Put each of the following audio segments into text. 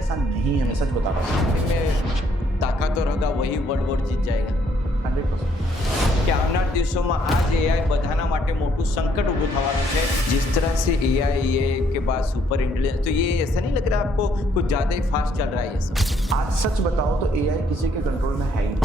ऐसा नहीं है, मैं सच बता रहा हूँ। में તાકાતો રહેગા વહી વર્લ્ડ જીત જાયગા 100%। કે આવનાર દિવસોમાં આ જ એઆઈ બધાના માટે મોટું સંકટ ઊભું થવાનું છે। जिस तरह से एआई ये के बाद सुपर इंटेलिजेंस, तो ये ऐसा नहीं लग रहा आपको कुछ ज़्यादा ही फास्ट चल रहा है ये सब? आज सच बताओ तो एआई किसी के कंट्रोल में है ही नहीं।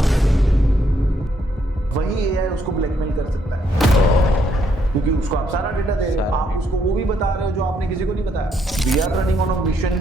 वही एआई उसको ब्लैकमेल कर सकता है क्योंकि उसको आप सारा डेटा दे रहे हो, आप उसको वो भी बता रहे हो जो आपने किसी को नहीं बताया। We are running on a mission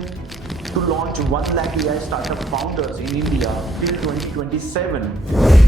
to launch 1 lakh AI startup founders in India till 2027।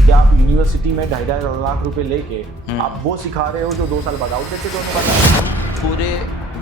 क्या आप यूनिवर्सिटी में 2.5 लाख रुपए लेके आप वो सिखा रहे हो जो 2 साल बाद आउटडेटेड होने वाला है। पूरे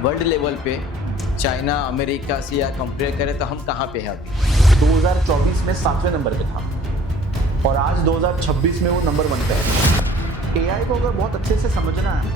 वर्ल्ड लेवल पे चाइना अमेरिका से या कंपेयर करें तो हम कहाँ पे हैं अभी? 2024 में 7वें नंबर पे था और आज 2026 में वो नंबर 1 पे है। एआई को अगर बहुत अच्छे से समझना है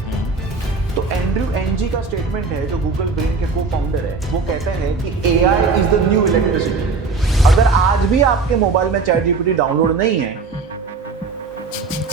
तो एंड्रयू एनजी का स्टेटमेंट है, जो गूगल ब्रेन के को फाउंडर है, वो कहते हैं कि AI is the new electricity. अगर आज भी आपके मोबाइल में चैट जीपीटी डाउनलोड नहीं है,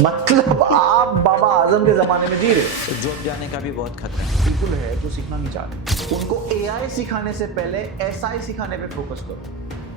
मतलब आप बाबा आजम के जमाने में जी रहे। तो जॉब जाने का भी बहुत खतरा है। बिल्कुल है, जो सीखना नहीं चाहते उनको एआई सिखाने से पहले एसआई सिखाने पे फोकस करो।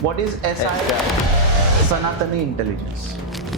What is SI? सनातनी इंटेलिजेंस।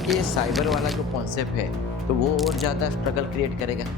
ये साइबर वाला जो कॉन्सेप्ट है तो वो और ज़्यादा स्ट्रगल क्रिएट करेगा।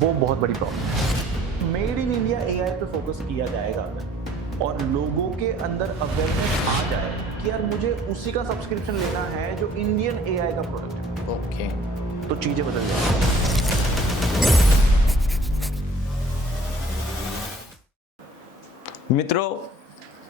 वो बहुत बड़ी प्रॉब्लम है। मेड इन इंडिया एआई पे फोकस किया जाएगा अगर, और लोगों के अंदर अवेयरनेस आ जाए कि यार मुझे उसी का सब्सक्रिप्शन लेना है जो इंडियन एआई का प्रोडक्ट है, ओके, तो चीजें बदल जाएंगी। મિત્રો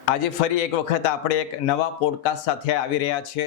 આજે ફરી એક વખત આપણે એક નવા પોડકાસ્ટ સાથે આવી રહ્યા છે।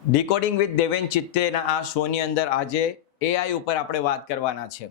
ડીકોડિંગ વિથ દેવેન ચિત્તેના આ શોની અંદર આજે એઆઈ ઉપર આપણે વાત કરવાના છે।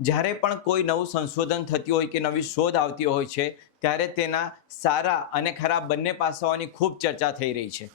જ્યારે પણ કોઈ નવું સંશોધન થતી હોય કે નવી શોધ આવતી હોય છે ત્યારે તેના સારા અને ખરાબ બંને પાસાઓની ખૂબ ચર્ચા થઈ રહી છે।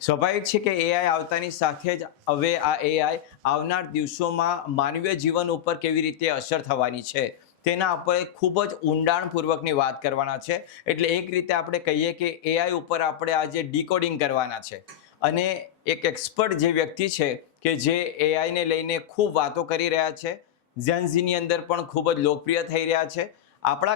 સ્વાભાવિક છે કે એઆઈ આવતાની સાથે જ હવે આ એઆઈ આવનાર દિવસોમાં માનવીય જીવન ઉપર કેવી રીતે અસર થવાની છે તેના આપણે ખૂબ જ ઊંડાણપૂર્વકની વાત કરવાના છે। એટલે એક રીતે આપણે કહીએ કે એઆઈ ઉપર આપણે આજે ડીકોડિંગ કરવાના છે। અને એક એક્સપર્ટ જે વ્યક્તિ છે કે જે એઆઈને લઈને ખૂબ વાતો કરી રહ્યા છે, જેનઝીની અંદર પણ ખૂબ જ લોકપ્રિય થઈ રહ્યા છે। આપણા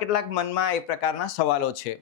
કેટલાક મનમાં એ પ્રકારના સવાલો છે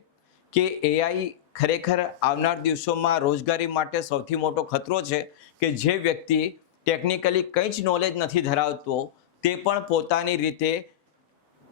કે એઆઈ ખરેખર આવનાર દિવસોમાં રોજગારી માટે સૌથી મોટો ખતરો છે કે જે વ્યક્તિ ટેકનિકલી કંઈ જ નોલેજ નથી ધરાવતો તે પણ પોતાની રીતે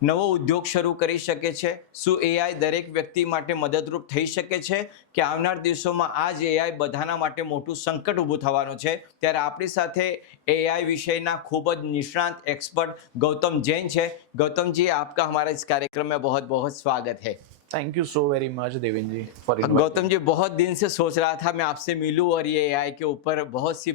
નવો ઉદ્યોગ શરૂ કરી શકે છે। શું એઆઈ દરેક વ્યક્તિ માટે મદદરૂપ થઈ શકે છે કે આવનાર દિવસોમાં આ જ એઆઈ બધાના માટે મોટું સંકટ ઊભું થવાનું છે? ત્યારે આપણી સાથે એઆઈ વિષયના ખૂબ જ નિષ્ણાત एक्सपर्ट गौतम जैन છે। गौतम जी, आपका हमारे इस कार्यक्रम में बहुत बहुत स्वागत है। Thank you so very much Deven ji for Gautam ji, बहुत दिन से सोच रहा था मैं आपसे मिलूं और ये एआई के ऊपर बहुत सी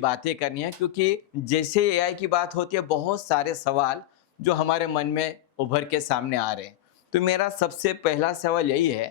बातें करनी है, क्योंकि जैसे एआई की बात होती है बहुत सारे सवाल जो हमारे मन में उभर के सामने आ रहे हैं। तो मेरा सबसे पहला सवाल यही है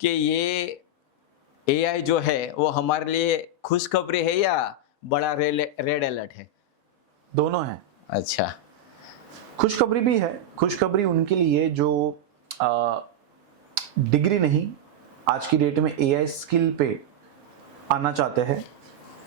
कि ये एआई जो है वो हमारे लिए खुशखबरी है या बड़ा रेड अलर्ट है? दोनों हैं। अच्छा, खुशखबरी भी है। खुशखबरी उनके लिए जो डिग्री नहीं, आज की डेट में एआई स्किल पे आना चाहते हैं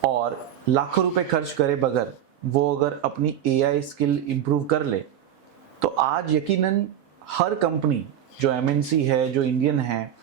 और लाखों रुपए खर्च करे बगैर वो अगर अपनी एआई स्किल इंप्रूव कर ले तो आज यकीनन हर कंपनी जो एमएनसी है, जो इंडियन है,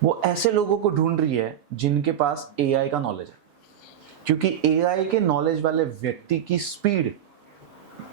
वो ऐसे लोगों को ढूंढ रही है जिनके पास एआई का नॉलेज है। क्योंकि एआई के नॉलेज वाले व्यक्ति की स्पीड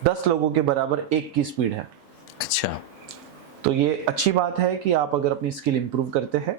10 लोगों के बराबर एक की स्पीड है। अच्छा, तो ये अच्छी बात है कि आप अगर अपनी स्किल इंप्रूव करते हैं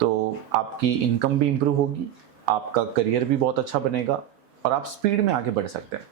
तो आपकी इनकम भी इंप्रूव होगी, आपका करियर भी बहुत अच्छा बनेगा और आप स्पीड में आगे बढ़ सकते हैं।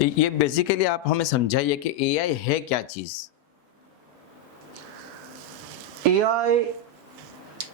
ये बेसिकली आप हमें समझाइए कि एआई है क्या चीज? एआई,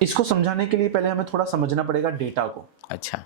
इसको समझाने के लिए पहले हमें थोड़ा समझना पड़ेगा डेटा को। अच्छा,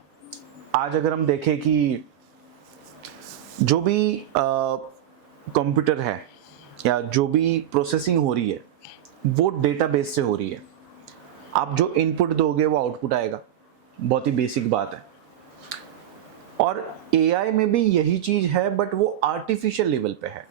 आज अगर हम देखें कि जो भी कंप्यूटर है या जो भी प्रोसेसिंग हो रही है वो डेटाबेस से हो रही है। आप जो इनपुट दोगे वो आउटपुट आएगा, बहुत ही बेसिक बात है। और एआई में भी यही चीज है, बट वो आर्टिफिशियल लेवल पे है।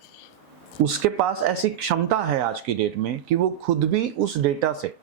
उसके पास ऐसी क्षमता है आज की डेट में कि वो खुद भी उस डेटा से,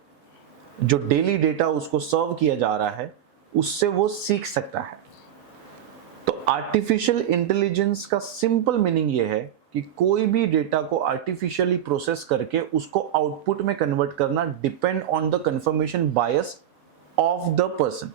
जो डेली डेटा उसको सर्व किया जा रहा है, उससे वो सीख सकता है। तो आर्टिफिशियल इंटेलिजेंस का सिंपल मीनिंग ये है कि कोई भी डेटा को आर्टिफिशियली प्रोसेस करके उसको आउटपुट में कन्वर्ट करना depend on the confirmation bias of the person.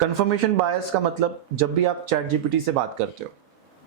Confirmation bias का मतलब जब भी आप चैट जीपीटी से बात करते हो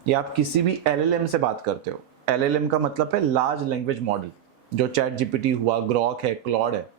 या आप किसी भी एलएलएम से बात करते हो, एलएलएम का मतलब है लार्ज लैंग्वेज मॉडल, जो चैट जीपीटी हुआ, ग्रॉक है, क्लॉड है,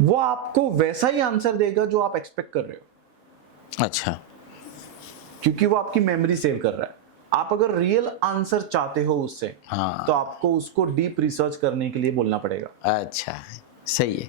वो आपको वैसा ही आंसर देगा जो आप एक्सपेक्ट कर रहे हो। अच्छा, क्योंकि वो आपकी मेमोरी सेव कर रहा है। आप अगर रियल आंसर चाहते हो उससे, हाँ, तो आपको उसको डीप रिसर्च करने के लिए बोलना पड़ेगा। अच्छा, सही है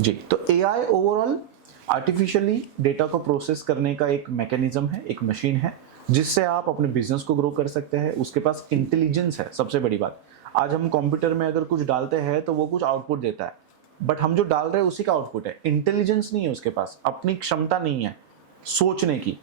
जी, तो एआई ओवरऑल आर्टिफिशियली डेटा को प्रोसेस करने का एक मैकेनिज्म है, एक मशीन है, जिससे आप अपने बिजनेस को ग्रो कर सकते हैं। उसके पास इंटेलिजेंस है, सबसे बड़ी बात। आज हम कंप्यूटर में अगर कुछ डालते हैं तो वो कुछ आउटपुट देता है, बट हम जो डाल रहे हैं उसी का आउटपुट है। इंटेलिजेंस नहीं है उसके पास, अपनी क्षमता नहीं है सोचने की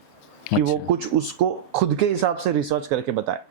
कि वो कुछ उसको खुद के हिसाब से रिसर्च करके बताए।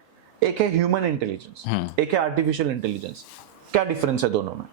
एक है ह्यूमन इंटेलिजेंस, एक है आर्टिफिशियल इंटेलिजेंस। क्या डिफरेंस है दोनों में?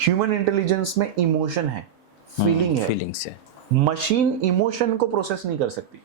ह्यूमन इंटेलिजेंस में इमोशन है, फीलिंग है, फीलिंग्स है, मशीन इमोशन को प्रोसेस नहीं कर सकती,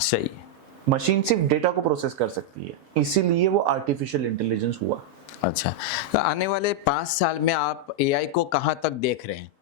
सही है। मशीन सिर्फ डेटा को प्रोसेस कर सकती है, इसीलिए वो आर्टिफिशियल इंटेलिजेंस हुआ। अच्छा, तो आने वाले 5 साल में आप एआई को कहाँ तक देख रहे हैं?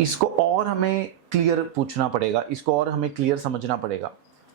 इसको और हमें क्लियर पूछना पड़ेगा, इसको और हमें क्लियर समझना पड़ेगा।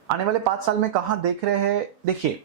आने वाले 5 साल में कहाँ देख रहे हैं? देखिए,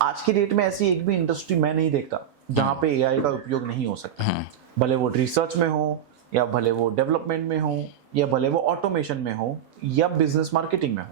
आज की डेट में ऐसी एक भी इंडस्ट्री मैं नहीं देखता जहाँ पे एआई का उपयोग नहीं हो सकता। भले वो रिसर्च में हो, या भले वो डेवलपमेंट में हो, या भले वो ऑटोमेशन में हो, या बिजनेस मार्केटिंग में हो।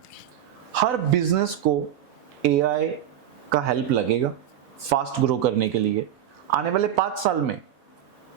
हर बिजनेस को एआई का हेल्प लगेगा फास्ट ग्रो करने के लिए। आने वाले 5 साल में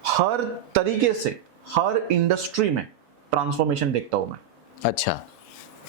हर तरीके से हर इंडस्ट्री में ट्रांसफॉर्मेशन देखता हूं मैं। अच्छा,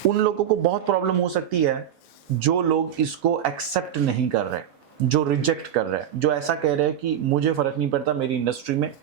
उन लोगों को बहुत प्रॉब्लम हो सकती है जो लोग इसको एक्सेप्ट नहीं कर रहे, जो रिजेक्ट कर रहे हैं, जो ऐसा कह रहे हैं कि मुझे फर्क नहीं पड़ता, मेरी इंडस्ट्री में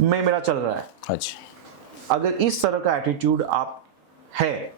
मेरा चल रहा है। अच्छा, अगर इस तरह का एटीट्यूड आप है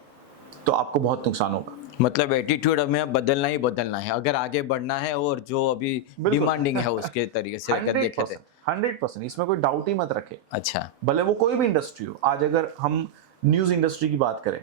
तो आपको बहुत नुकसान होगा। मतलब एटीट्यूड हमें बदलना ही बदलना है अगर आगे बढ़ना है, और जो अभी डिमांडिंग है उसके तरीके से अगर देखें तो। 100%, इसमें कोई डाउट ही मत रखे। अच्छा, भले वो कोई भी इंडस्ट्री हो। आज अगर हम न्यूज इंडस्ट्री की बात करें,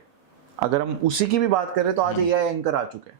अगर हम उसी की भी बात करें, तो आज एआई एंकर आ चुके हैं,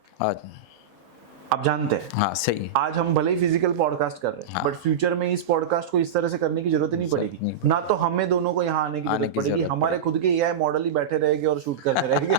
आप जानते हैं। हाँ, सही है। आज हम भले ही फिजिकल पॉडकास्ट कर रहे हैं, हाँ। बट फ्यूचर में इस पॉडकास्ट को इस तरह से करने की जरूरत ही नहीं पड़ेगी। ना तो हमें दोनों को यहाँ आने की जरूरत पड़ेगी, हमारे खुद के एआई मॉडल ही बैठे रहेंगे और शूट करते रहेंगे।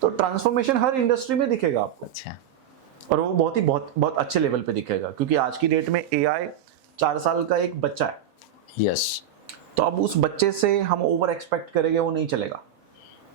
तो ट्रांसफॉर्मेशन हर इंडस्ट्री में दिखेगा आपको। अच्छा, और वो बहुत अच्छे लेवल पे दिखेगा, क्योंकि आज की डेट में एआई 4 साल का एक बच्चा है। यस, तो अब उस बच्चे से हम ओवर एक्सपेक्ट करेंगे, वो नहीं चलेगा।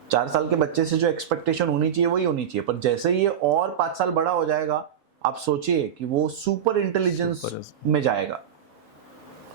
4 साल के बच्चे से जो एक्सपेक्टेशन होनी चाहिए वही होनी चाहिए, पर जैसे ही ये और 5 साल बड़ा हो जाएगा, आप सोचिए कि वो सुपर इंटेलिजेंस में जाएगा।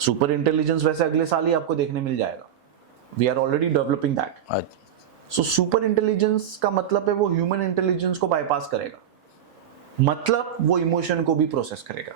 सुपर इंटेलिजेंस वैसे अगले साल ही आपको देखने मिल जाएगा। We are already developing that. So super intelligence का मतलब है वो ह्यूमन इंटेलिजेंस को बाईपास करेगा, मतलब वो इमोशन को भी प्रोसेस करेगा।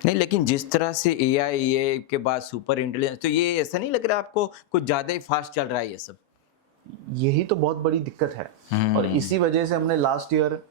नहीं, लेकिन जिस तरह से एआई ये के बाद सुपर इंटेलिजेंस, तो ये ऐसा नहीं लग रहा आपको कुछ ज्यादा ही फास्ट चल रहा है ये सब? यही तो बहुत बड़ी दिक्कत है, और इसी वजह से हमने लास्ट ईयर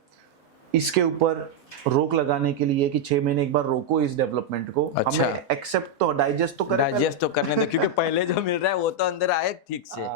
इसके ऊपर रोक लगाने के लिए कि 6 महीने एक बार रोको इस डेवलपमेंट को। अच्छा। हमें एक्सेप्ट तो डाइजेस्ट तो करें, डाइजेस्ट तो करने दो, क्योंकि पहले जो मिल रहा है वो तो अंदर आए ठीक से।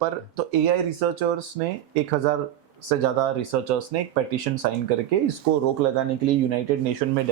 पर तो एआई रिसर्चर्स ने 1000 से ज्यादा रिसर्चर्स ने एक पेटिशन साइन करके इसको रोक लगाने के लिए यूनाइटेड नेशन में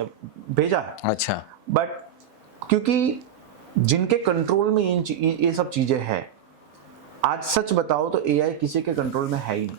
भेजा है। अच्छा, बट क्योंकि जिनके कंट्रोल में ये सब चीजें हैं, आज सच बताओ तो एआई किसी के कंट्रोल में है ही नहीं,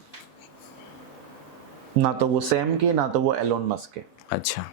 ना तो वो सैम के, ना तो वो एलोन मस्क के। अच्छा,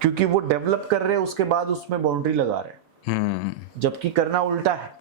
क्योंकि वो डेवलप कर रहे हैं, उसके बाद उसमें बाउंड्री लगा रहे हैं, जबकि करना उल्टा है।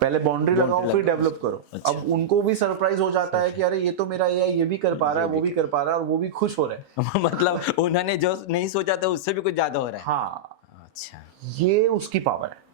पहले बाउंड्री लगाओ फिर डेवलप करो। अच्छा। अब उनको भी सरप्राइज हो जाता है कि अरे ये तो मेरा एआई ये भी कर पा रहा है, वो भी कर पा रहा है, और वो भी खुश हो रहे हैं। मतलब उन्होंने जो नहीं सोचा था उससे भी कुछ ज्यादा हो रहा है। हाँ, अच्छा, ये उसकी पावर है।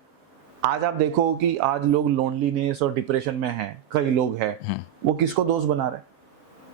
आज आप देखो कि आज लोग लोनलीनेस और डिप्रेशन में हैं, कई लोग हैं, वो किसको दोस्त बना रहे हैं?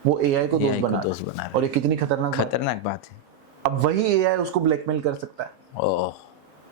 वो एआई को दोस्त बना रहे हैं। और ये कितनी खतरनाक बात है। अब वही एआई उसको ब्लैकमेल कर सकता है, ओह,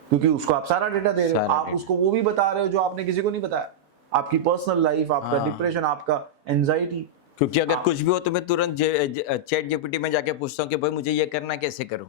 क्योंकि उसको आप सारा डेटा दे रहे हो, आप उसको वो भी बता रहे हो जो आपने किसी को नहीं बताया, आपकी पर्सनल लाइफ, आपका डिप्रेशन, आपका एंजाइटी। क्योंकि अगर कुछ भी हो तो मैं तुरंत चैट जीपीटी में जाके पूछता हूँ कि भाई मुझे ये करना, कैसे करूँ?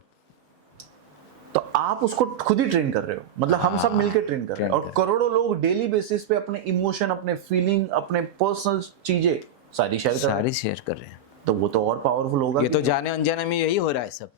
तो आप उसको खुद ही ट्रेन कर रहे हो, मतलब हम सब मिलकर ट्रेन कर रहे हैं। और करोड़ों लोग डेली बेसिस पे अपने इमोशन, अपने फीलिंग, अपने पर्सनल चीजें सारी शेयर कर रहे हैं, सारी शेयर कर रहे हैं। तो वो तो और पावरफुल होगा। ये तो जाने अनजाने में यही हो रहा है सब।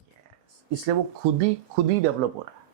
इसलिए वो खुद ही डेवलप हो रहा है,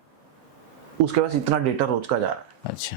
उसके पास इतना डेटा रोज का जा रहा है। अच्छा,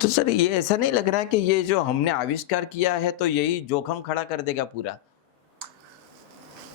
तो सर ये ऐसा नहीं लग रहा है कि ये जो हमने आविष्कार किया है तो यही जोखिम खड़ा कर देगा पूरा?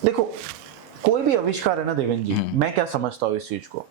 देखो, कोई भी आविष्कार है ना देवेंद्र जी, मैं क्या समझता हूँ इस चीज को,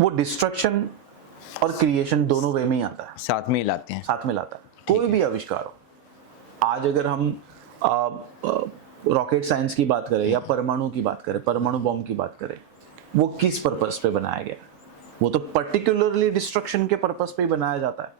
वो डिस्ट्रक्शन और क्रिएशन दोनों वे में ही आता है, साथ में ही लाते हैं। साथ में लाता है। कोई भी आविष्कार हो, आज अगर हम रॉकेट साइंस की बात करें या परमाणु की बात करें, परमाणु बॉम्ब की बात करें, वो किस पर्पस पे बनाया गया? वो तो पर्टिकुलरली डिस्ट्रक्शन के पर्पस पे ही बनाया जाता है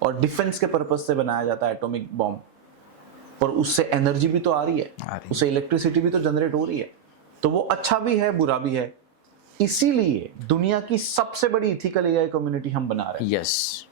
और डिफेंस के पर्पस से बनाया जाता है एटॉमिक बॉम्ब। और उससे एनर्जी भी तो आ रही है, उससे इलेक्ट्रिसिटी भी तो जनरेट हो रही है, तो वो अच्छा भी है बुरा भी है। इसीलिए दुनिया की सबसे बड़ी इथिकल एआई कम्युनिटी हम बना रहे हैं, यस,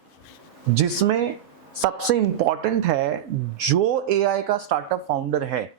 जिसमें सबसे इंपॉर्टेंट है जो एआई का स्टार्टअप फाउंडर है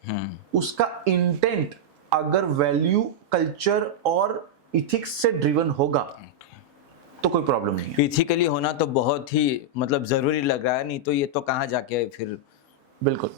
उसका इंटेंट अगर वैल्यू, कल्चर और इथिक्स से ड्रिवन होगा तो कोई प्रॉब्लम नहीं है। इथिकली होना तो बहुत ही मतलब जरूरी लग रहा है, नहीं तो ये तो कहाँ जाके फिर। बिल्कुल,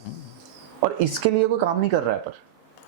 और इसके लिए कोई काम नहीं कर रहा है, पर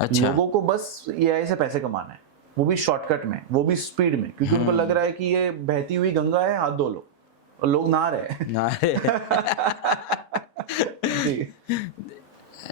अच्छा, लोगों को बस एआई से पैसे कमाना है, वो भी शॉर्टकट में, वो भी स्पीड में, क्योंकि उनको लग रहा है कि ये बहती हुई गंगा है, हाथ धो लो, और लोग नहा रहे हैं।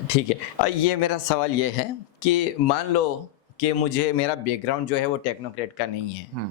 ठीक है। और ये मेरा सवाल ये है कि मान लो कि मुझे, मेरा बैकग्राउंड जो है वो टेक्नोक्रेट का नहीं है,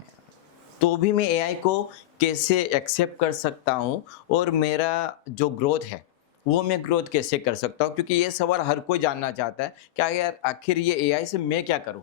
तो भी मैं एआई को कैसे एक्सेप्ट कर सकता हूँ और मेरा जो ग्रोथ है वो मैं ग्रोथ कैसे कर सकता हूँ? क्योंकि ये सवाल हर कोई जानना चाहता है कि यार आखिर ये एआई से मैं क्या करूँ।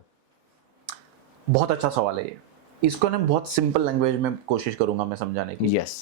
बहुत अच्छा सवाल है ये, इसको ना बहुत सिंपल लैंग्वेज में कोशिश करूंगा मैं समझाने की। यस,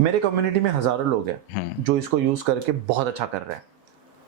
मेरे कम्युनिटी में हजारों लोग हैं जो इसको यूज करके बहुत अच्छा कर रहे हैं।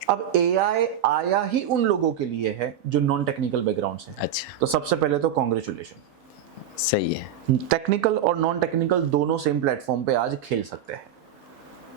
अब एआई आया ही उन लोगों के लिए है जो नॉन टेक्निकल बैकग्राउंड से। अच्छा, तो सबसे पहले तो कॉन्ग्रेचुलेशन, सही है। टेक्निकल और नॉन टेक्निकल दोनों सेम प्लेटफॉर्म पे आज खेल सकते हैं।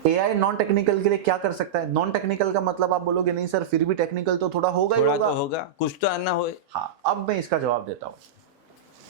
एआई नॉन टेक्निकल के लिए क्या कर सकता है? नॉन टेक्निकल का मतलब आप बोलोगे नहीं सर, फिर भी टेक्निकल तो थोड़ा होगा ही थोड़ा होगा। तो होगा, कुछ तो आना हो। हाँ, अब मैं इसका जवाब देता हूं।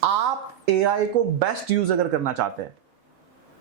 आप एआई को बेस्ट यूज अगर करना चाहते हैं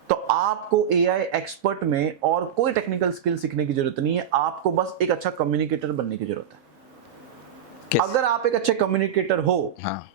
तो आपको एआई एक्सपर्ट में और कोई टेक्निकल स्किल सीखने की जरूरत नहीं है, आपको बस एक अच्छा कम्युनिकेटर बनने की जरूरत है। अगर आप एक अच्छे कम्युनिकेटर हो, हाँ,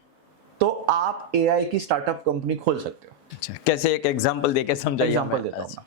तो आप एआई की स्टार्टअप कंपनी खोल सकते हो। अच्छा, कैसे? एक एग्जांपल देके समझाइए। एग्जांपल देता हूं मैं।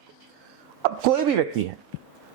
अब कोई भी व्यक्ति है,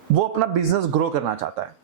वो अपना बिजनेस ग्रो करना चाहता है,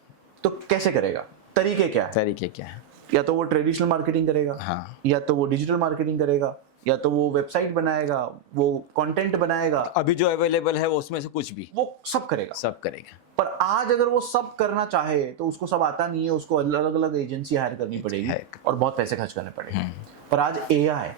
तो कैसे करेगा? तरीके क्या है? तरीके क्या है? या तो वो ट्रेडिशनल मार्केटिंग करेगा, हाँ, या तो वो डिजिटल मार्केटिंग करेगा, या तो वो वेबसाइट बनाएगा, वो कंटेंट बनाएगा। अभी जो अवेलेबल है वो उसमें से कुछ भी वो सब करेगा, सब करेगा। पर आज अगर वो सब करना चाहे तो उसको सब आता नहीं है, उसको अलग अलग एजेंसी हायर करनी पड़ेगी और बहुत पैसे खर्च करने पड़ेंगे। पर आज एआई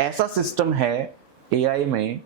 ऐसा सिस्टम है एआई में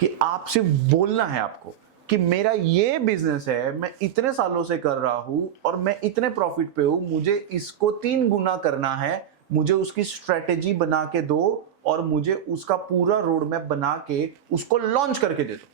कि आप सिर्फ बोलना है आपको कि मेरा ये बिजनेस है, मैं इतने सालों से कर रहा हूं और मैं इतने प्रॉफिट पे हूं, मुझे इसको 3 गुना करना है, मुझे उसकी स्ट्रेटेजी बना के दो और मुझे उसका पूरा रोड मैप बना के उसको लॉन्च करके दे दो।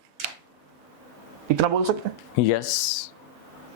इतना बोल सकते हैं? यस,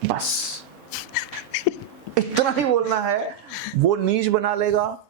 बस इतना ही बोलना है। वो नीश बना लेगा,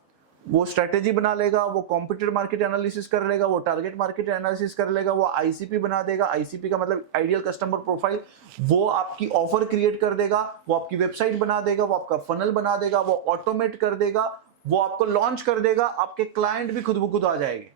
वो स्ट्रेटेजी बना लेगा, वो कॉम्पिटिटिव मार्केट एनालिसिस कर लेगा, वो टारगेट मार्केट एनालिसिस कर लेगा, वो आईसीपी बना देगा। आईसीपी का मतलब आइडियल कस्टमर प्रोफाइल। वो आपकी ऑफर क्रिएट कर देगा, वो आपकी वेबसाइट बना देगा, वो आपका फनल बना देगा, वो ऑटोमेट कर देगा, वो आपको लॉन्च कर देगा, आपके क्लाइंट भी खुद ब खुद आ जाएंगे।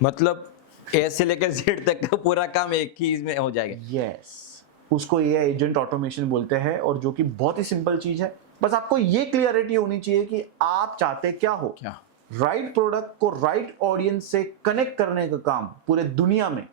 मतलब ए से लेकर जेड तक का पूरा काम एक ही में हो जाएगा। यस, उसको एआई एजेंट ऑटोमेशन बोलते हैं, और जो कि बहुत ही सिंपल चीज है। बस आपको ये क्लियरिटी होनी चाहिए कि आप चाहते क्या हो। क्या? राइट प्रोडक्ट को राइट ऑडियंस से कनेक्ट करने का काम पूरे दुनिया में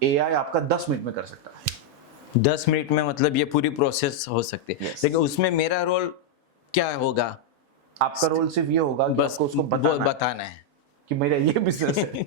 एआई आपका 10 मिनट में कर सकता है। 10 मिनट में मतलब ये पूरी प्रोसेस हो सकती है। Yes. लेकिन उसमें मेरा रोल क्या होगा? आपका रोल सिर्फ ये होगा कि बस आपको उसको बताना है कि मेरा ये बिजनेस है।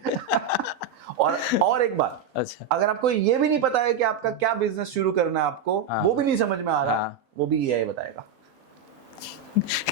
और एक बात, अच्छा, अगर आपको ये भी नहीं पता है कि आपका क्या बिजनेस शुरू करना है, आपको वो भी नहीं समझ में आ रहा, वो भी एआई बताएगा।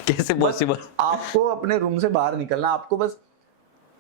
कैसे पॉसिबल? आपको अपने रूम से बाहर निकलना, आपको बस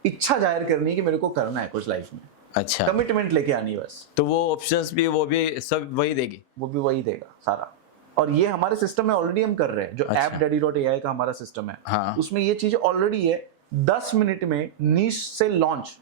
इच्छा जाहिर करनी है कि मेरे को करना है कुछ लाइफ में। अच्छा, कमिटमेंट लेके आनी है बस। तो वो ऑप्शंस भी वो भी सब वही देगी? वो भी वही देगा सारा। और ये हमारे सिस्टम में ऑलरेडी हम कर रहे हैं, जो appdaddy.ai का हमारा सिस्टम है। हाँ, उसमें ये चीज ऑलरेडी है। 10 मिनट में नीश से लॉन्च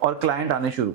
और क्लाइंट आने शुरू।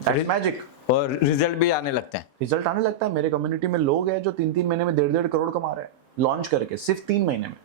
That's magic. और रिजल्ट भी आने लगता है। रिजल्ट आने लगता है। मेरे कम्युनिटी में लोग हैं जो 3-3 महीने में 1.5 करोड़ कमा रहे हैं लॉन्च करके, सिर्फ 3 महीने में।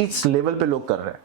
इस लेवल पे लोग कर रहे हैं।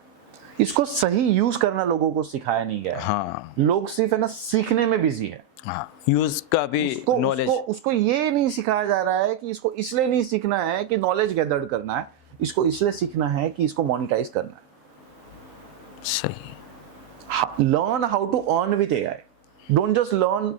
इसको सही यूज करना लोगों को सिखाया नहीं गया है। हाँ लोग सिर्फ है ना सीखने में बिजी है। हाँ, यूज का भी नॉलेज। उसको ये नहीं सिखाया जा रहा है कि इसको इसलिए नहीं सीखना है कि नॉलेज गैदर करना है, इसको इसलिए सीखना है कि इसको मोनेटाइज करना है। सही। Learn how to earn with AI. Don't just learn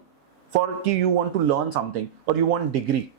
for कि you want to learn something और you want degree,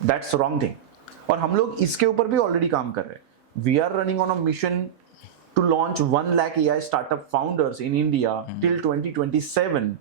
that's wrong thing. और हम लोग इसके ऊपर भी ऑलरेडी काम कर रहे हैं। We are running on a mission to launch 1 lakh AI startup founders in India till 2027,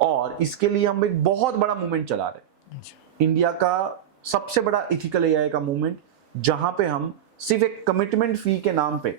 और इसके लिए हम एक बहुत बड़ा मूवमेंट चला रहे हैं। इंडिया का सबसे बड़ा इथिकल एआई का मूवमेंट, जहां पे हम सिर्फ एक कमिटमेंट फी के नाम पे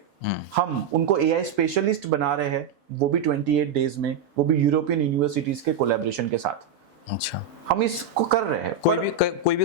हम उनको एआई स्पेशलिस्ट बना रहे हैं, वो भी 28 डेज में, वो भी यूरोपियन यूनिवर्सिटीज के कोलैबोरेशन के साथ। अच्छा, हम इसको कर रहे हैं। कोई भी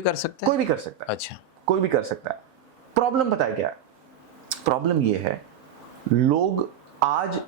कर सकता है। कोई भी कर सकता है। अच्छा, कोई भी कर सकता है। प्रॉब्लम पता है क्या है? प्रॉब्लम ये है, लोग आज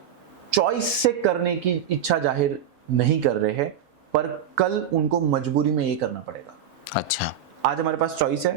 चॉइस से करने की इच्छा जाहिर नहीं कर रहे हैं, पर कल उनको मजबूरी में ये करना पड़ेगा। अच्छा, आज हमारे पास चॉइस है,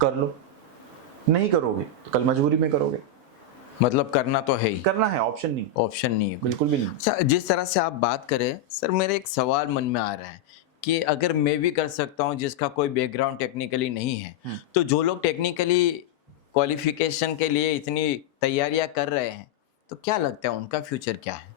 कर लो। नहीं करोगे तो कल मजबूरी में करोगे। मतलब करना तो है ही, करना है, ऑप्शन नहीं, ऑप्शन नहीं है। बिल्कुल भी नहीं। अच्छा, जिस तरह से आप बात करें सर, मेरे एक सवाल मन में आ रहा है कि अगर मैं भी कर सकता हूं जिसका कोई बैकग्राउंड टेक्निकली नहीं है, तो जो लोग टेक्निकली क्वालिफिकेशन के लिए इतनी तैयारियां कर रहे हैं, तो क्या लगता है उनका फ्यूचर क्या है?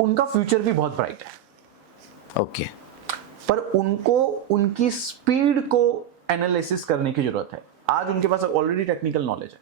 उनका फ्यूचर भी बहुत ब्राइट है। ओके। पर उनको उनकी स्पीड को एनालिसिस करने की जरूरत है। आज उनके पास ऑलरेडी टेक्निकल नॉलेज है,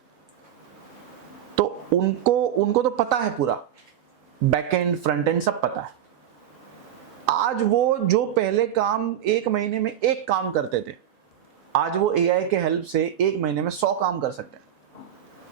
तो उनको तो पता है पूरा, बैक एंड फ्रंट एंड सब पता है। आज वो जो पहले काम 1 महीने में 1 काम करते थे, आज वो एआई के हेल्प से 1 महीने में 100 काम कर सकते हैं।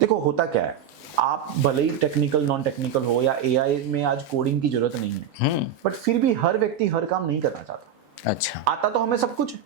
देखो होता क्या है, आप भले ही टेक्निकल नॉन टेक्निकल हो या एआई में आज कोडिंग की जरूरत नहीं है, बट फिर भी हर व्यक्ति हर काम नहीं करना चाहता। अच्छा, आता तो हमें सब कुछ है,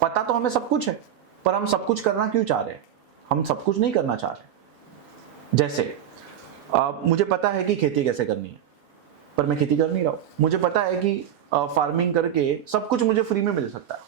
पता तो हमें सब कुछ है, पर हम सब कुछ करना क्यों चाह रहे हैं? हम सब कुछ नहीं करना चाह रहे। जैसे मुझे पता है कि खेती कैसे करनी है, पर मैं खेती कर नहीं रहा हूं। मुझे पता है कि फार्मिंग करके सब कुछ मुझे फ्री में मिल सकता है,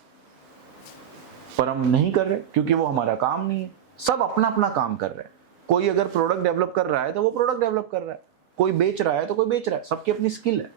पर हम नहीं कर रहे क्योंकि वो हमारा काम नहीं है। सब अपना अपना काम कर रहे हैं। कोई अगर प्रोडक्ट डेवलप कर रहा है तो वो प्रोडक्ट डेवलप कर रहा है, कोई बेच रहा है तो कोई बेच रहा है, सबकी अपनी स्किल है।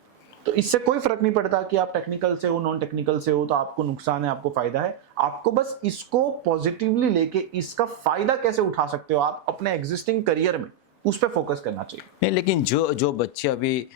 तो इससे कोई फर्क नहीं पड़ता कि आप टेक्निकल से हो नॉन टेक्निकल से हो, तो आपको नुकसान है आपको फायदा है। आपको बस इसको पॉजिटिवली लेके इसका फायदा कैसे उठा सकते हो आप अपने एग्जिस्टिंग करियर में, उस पर फोकस करना चाहिए। नहीं, लेकिन जो बच्चे अभी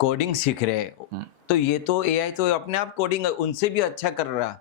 कोडिंग सीख रहे हैं, तो ये तो एआई तो अपने आप कोडिंग उनसे भी अच्छा कर रहा है।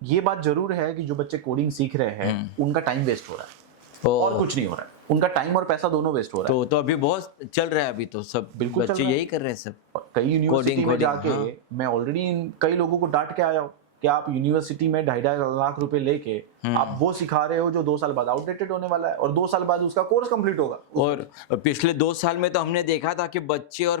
ये बात जरूर है कि जो बच्चे कोडिंग सीख रहे हैं उनका टाइम वेस्ट हो रहा है, और कुछ नहीं हो रहा है। उनका टाइम और पैसा दोनों वेस्ट हो रहा है। तो अभी बहुत चल रहा है, अभी तो सब बिल्कुल बच्चे यही कर रहे हैं सब। कई यूनिवर्सिटी में जाके हाँ। मैं ऑलरेडी कई लोगों को डांट के आया हूँ कि आप यूनिवर्सिटी में 2.5 लाख रुपए लेके आप वो सिखा रहे हो जो 2 साल बाद आउटडेटेड होने वाला है, और 2 साल बाद उसका कोर्स कंप्लीट होगा। और पिछले 2 साल में तो हमने देखा था कि बच्चे और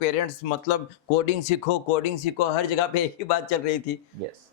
पेरेंट्स मतलब कोडिंग सीखो हर जगह पे एक ही बात चल रही थी। यस,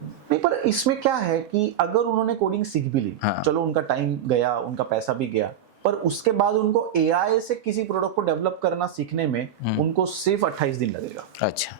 नहीं, पर इसमें क्या है कि अगर उन्होंने कोडिंग सीख भी ली, हाँ। चलो उनका टाइम गया, उनका पैसा भी गया, पर उसके बाद उनको एआई से किसी प्रोडक्ट को डेवलप करना सीखने में उनको सिर्फ 28 दिन लगेगा। अच्छा,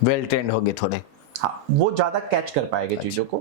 वेल ट्रेंड होंगे थोड़े। हाँ, वो ज्यादा कैच कर पाएंगे चीजों को,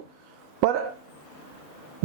पर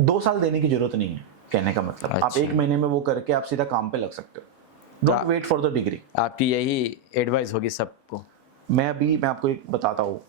2 साल देने की जरूरत नहीं है। कहने का मतलब आप 1 महीने में वो करके आप सीधा काम पे लग सकते हो। Don't wait for the degree. आपकी यही एडवाइस होगी सबको। मैं आपको एक बताता हूँ,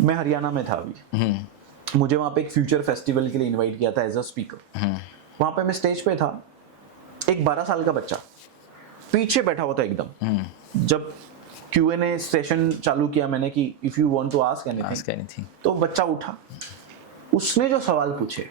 मैं हरियाणा में था अभी, मुझे वहाँ पे एक फ्यूचर फेस्टिवल के लिए इनवाइट किया था एज अ स्पीकर। वहाँ पे मैं स्टेज पे था, एक 12 साल का बच्चा पीछे बैठा हुआ था एकदम। जब Q&A सेशन चालू किया मैंने कि if you want to ask anything, तो बच्चा उठा, उसने जो सवाल पूछे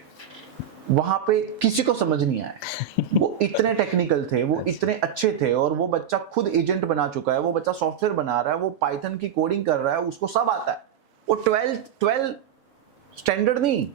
वहां पे किसी को समझ नहीं आया। वो इतने टेक्निकल थे, वो इतने अच्छे थे, और वो बच्चा खुद एजेंट बना चुका है, वो बच्चा सॉफ्टवेयर बना रहा है, वो पाइथन की कोडिंग कर रहा है, उसको सब आता है। वो 12 स्टैंडर्ड नहीं,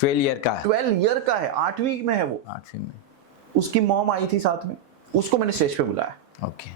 12 ईयर का 12 ईयर का है, 8वीं में है वो। 8वीं में। उसकी मॉम आई थी साथ में, उसको मैंने स्टेज पे बुलाया ओके।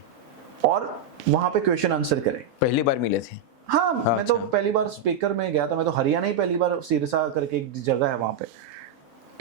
और वहां पे क्वेश्चन आंसर करे। पहली बार मिले थे? हाँ, मैं तो पहली बार स्पीकर में गया था। मैं तो हरियाणा ही पहली बार, सिरसा करके एक जगह है वहां पे,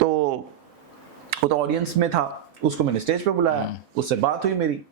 तो वो तो ऑडियंस में था, उसको मैंने स्टेज पे बुलाया, उससे बात हुई मेरी,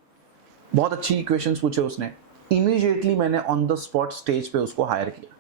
बहुत अच्छी क्वेश्चंस पूछे उसने, इमीडिएटली मैंने ऑन द स्पॉट स्टेज पे उसको हायर किया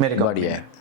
मेरे कंपनी बढ़िया में। है।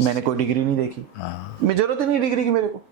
मैंने कोई डिग्री नहीं देखी, हाँ, मैं जरूरत ही नहीं डिग्री की मेरे को।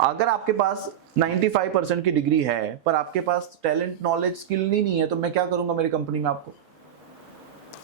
अगर आपके पास 95% की डिग्री है पर आपके पास टैलेंट नॉलेज स्किल नहीं है तो मैं क्या करूंगा मेरी कंपनी में? आपको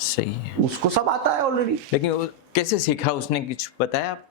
सही है। उसको सब आता है ऑलरेडी, लेकिन वो कैसे सीखा उसने, कुछ बताया आप?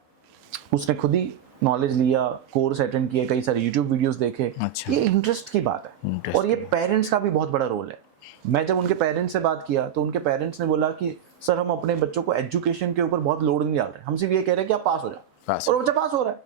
उसने खुद ही नॉलेज लिया, कोर्स अटेंड किए, कई सारे यूट्यूब वीडियोस देखे। अच्छा। ये इंटरेस्ट की बात है Interest और ये पेरेंट्स का भी बहुत बड़ा रोल है। मैं जब उनके पेरेंट्स से बात किया तो उनके पेरेंट्स ने बोला कि सर हम अपने बच्चों को एजुकेशन के ऊपर बहुत लोड नहीं डाल रहे, हम सिर्फ ये कह रहे हैं कि आप पास हो जाओ। पास और बच्चा पास हो रहा है।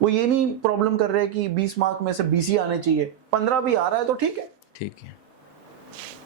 वो ये नहीं प्रॉब्लम कर रहे हैं कि 20 मार्क में से 20 ही आने चाहिए, 15 भी आ रहा है तो ठीक है। ठीक है।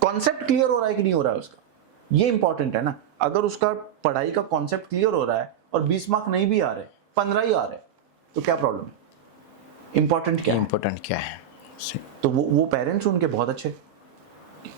कॉन्सेप्ट क्लियर हो रहा है कि नहीं हो रहा है उसका, ये इंपॉर्टेंट है ना। अगर उसका पढ़ाई का कॉन्सेप्ट क्लियर हो रहा है और 20 मार्क नहीं भी आ रहे, 15 ही आ रहे, तो क्या प्रॉब्लम है? इंपॉर्टेंट क्या है? इम्पोर्टेंट क्या है? सही। तो वो पेरेंट्स उनके बहुत अच्छे,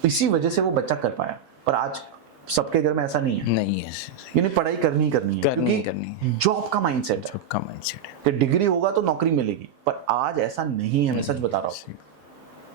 इसी वजह से वो बच्चा कर पाया। पर आज सबके घर में ऐसा नहीं है, नहीं है, यानी पढ़ाई करनी ही करनी है, करनी ही क्योंकि करनी है। जॉब का माइंडसेट है सबका माइंडसेट है। कि डिग्री होगा तो नौकरी मिलेगी, पर आज ऐसा नहीं है। मैं सच बता रहा हूँ,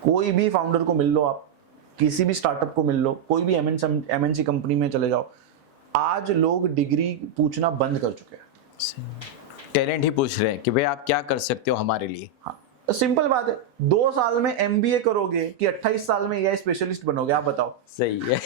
कोई भी फाउंडर को मिल लो आप, किसी भी स्टार्टअप को मिल लो, कोई भी एमएनसी कंपनी में चले जाओ, आज लोग डिग्री पूछना बंद कर चुके हैं। टैलेंट ही पूछ रहे हैं कि भाई आप क्या कर सकते हो हमारे लिए। हाँ, सिंपल बात है। 2 साल में एमबीए करोगे कि 28 साल में एआई स्पेशलिस्ट बनोगे? आप बताओ। सही है।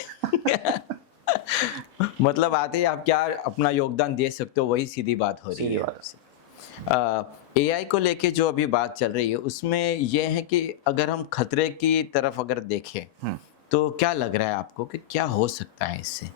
मतलब आते ही आप क्या अपना योगदान दे सकते हो, वही सीधी बात हो रही सीधी है। बात एआई को लेके जो अभी बात चल रही है उसमें यह है कि अगर हम खतरे की तरफ अगर देखें तो क्या लग रहा है आपको कि क्या हो सकता है इससे?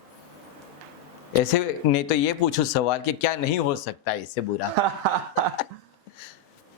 ऐसे नहीं तो ये पूछो सवाल कि क्या नहीं हो सकता है इससे बुरा?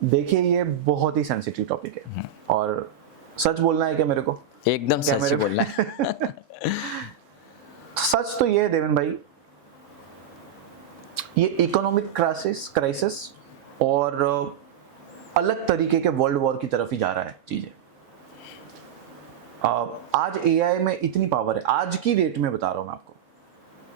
देखिए, ये बहुत ही सेंसिटिव टॉपिक है और सच बोलना है क्या मेरे को? एकदम क्या सच मेरे ही को? बोलना है। सच तो ये है देवेन भाई, ये इकोनॉमिक क्राइसिस और अलग तरीके के वर्ल्ड वॉर की तरफ ही जा रहा है चीजें। आज एआई में इतनी पावर है, आज की डेट में बता रहा हूं मैं आपको,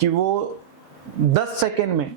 कि वो 10 सेकेंड में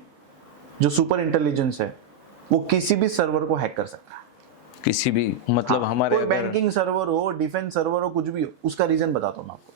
जो सुपर इंटेलिजेंस है वो किसी भी सर्वर को हैक कर सकता है। किसी भी मतलब हाँ, हमारे कोई अगर बैंकिंग सर्वर हो, डिफेंस सर्वर हो, कुछ भी हो। उसका रीजन बताता हूं मैं आपको।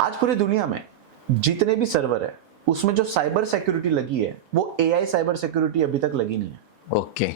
आज पूरी दुनिया में जितने भी सर्वर है उसमें जो साइबर सिक्योरिटी लगी है वो एआई साइबर सिक्योरिटी अभी तक लगी नहीं है। ओके।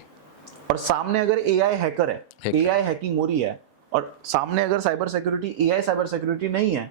और सामने अगर एआई हैकर है, हैकर। एआई हैकिंग हो रही है, और सामने अगर cyber security, AI cyber security नहीं है,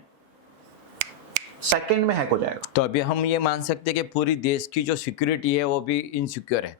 सेकंड में हैक हो जाएगा। तो अभी हम ये मान सकते हैं कि पूरी देश की जो सिक्योरिटी है वो भी इनसिक्योर है।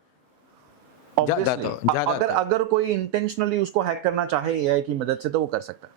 ज्यादा Obviously, तो- ज्यादा अगर तो। अगर कोई इंटेंशनली उसको हैक करना चाहे एआई की मदद से तो वो कर सकता है,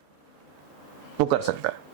वो कर सकता है।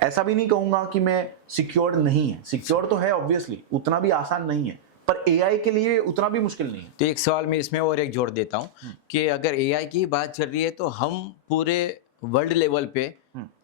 ऐसा भी नहीं कहूंगा कि मैं सिक्योर्ड नहीं है, सिक्योर तो है ऑब्वियसली, उतना भी आसान नहीं है, पर एआई के लिए उतना भी मुश्किल नहीं है। तो एक सवाल मैं इसमें और एक जोड़ देता हूँ कि अगर एआई की बात चल रही है तो हम पूरे वर्ल्ड लेवल पे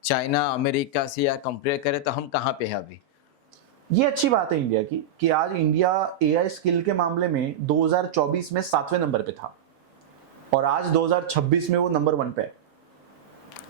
चाइना अमेरिका से या कंपेयर करें तो हम कहाँ पे हैं अभी? ये अच्छी बात है इंडिया की कि आज इंडिया एआई स्किल के मामले में 2024 में 7वें नंबर पे था और आज 2026 में वो नंबर 1 पे है।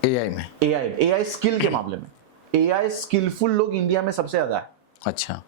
एआई में? एआई स्किल के मामले में एआई स्किलफुल लोग इंडिया में सबसे ज्यादा है, अच्छा।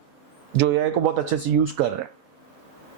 जो एआई को बहुत अच्छे से यूज कर रहे हैं।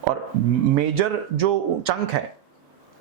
और मेजर जो चंक है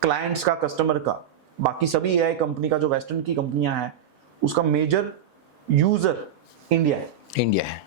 क्लाइंट्स का, कस्टमर का, बाकी सभी एआई कंपनी का, जो वेस्टर्न की कंपनियां हैं, उसका मेजर यूजर इंडिया है। इंडिया है।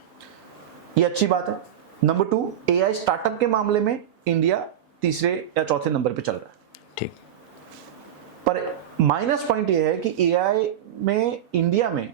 ये अच्छी बात है। नंबर 2, एआई स्टार्टअप के मामले में इंडिया तीसरे या चौथे नंबर पे चल रहा है। ठीक। पर माइनस पॉइंट ये है कि एआई में इंडिया में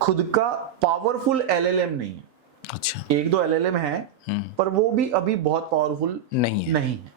खुद का पावरफुल एलएलएम नहीं है। अच्छा। 1-2 एलएलएम है, पर वो भी अभी बहुत पावरफुल नहीं है। नहीं है।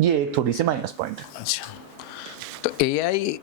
ये एक थोड़ी सी माइनस पॉइंट है। अच्छा। तो एआई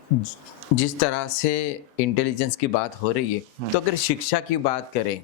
जिस तरह से इंटेलिजेंस की बात हो रही है, तो अगर शिक्षा की बात करें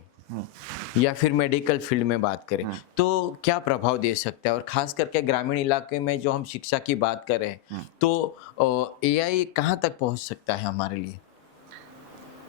या फिर मेडिकल फील्ड में बात करें तो क्या प्रभाव दे सकता है? और खास करके ग्रामीण इलाके में जो हम शिक्षा की बात कर रहे हैं तो एआई कहाँ तक पहुँच सकता है हमारे लिए?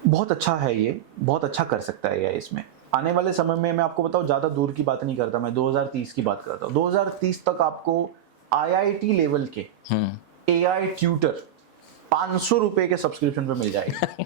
बहुत अच्छा है, ये बहुत अच्छा कर सकता है एआई इसमें। आने वाले समय में मैं आपको बताऊं, ज़्यादा दूर की बात नहीं करता, मैं 2030 की बात करता हूँ। 2030 तक आपको आईआईटी लेवल के एआई ट्यूटर 500 रुपए के सब्सक्रिप्शन पे मिल जाएगी।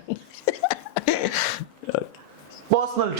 Personal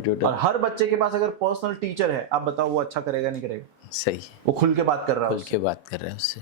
tutor. और हर बच्चे के पास अगर पर्सनल टीचर है, आप बताओ वो अच्छा करेगा नहीं करेगा? सही है। वो खुल के बात कर रहा है खुल के बात कर रहे हैं उससे।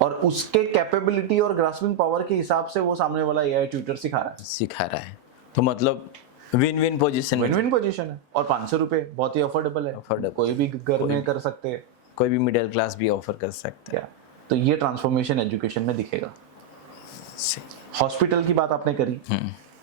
और उसके कैपेबिलिटी और ग्रास्पिंग पावर के हिसाब से वो सामने वाला एआई ट्यूटर सिखा रहा है, तो मतलब विन विन पोजीशन में, विन विन पोजीशन है। और 500 रुपए बहुत ही अफोर्डेबल है, Affordable। कोई भी घर में कर सकते हैं कोई भी मिडिल क्लास भी ऑफर कर सकता क्या। तो ये ट्रांसफॉर्मेशन एजुकेशन में दिखेगा। है। हॉस्पिटल की बात आपने करी,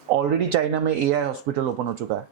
ऑलरेडी चाइना में एआई हॉस्पिटल ओपन हो चुका है।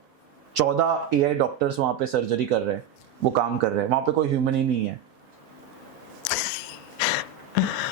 14 एआई डॉक्टर्स वहां पे सर्जरी कर रहे हैं, वो काम कर रहे हैं, वहां पे कोई ह्यूमन ही नहीं है।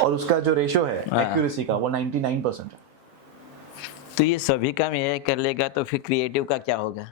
और उसका जो रेशो है एक्यूरेसी का वो 99% है। तो ये सभी काम एआई कर लेगा, तो फिर क्रिएटिव का क्या होगा?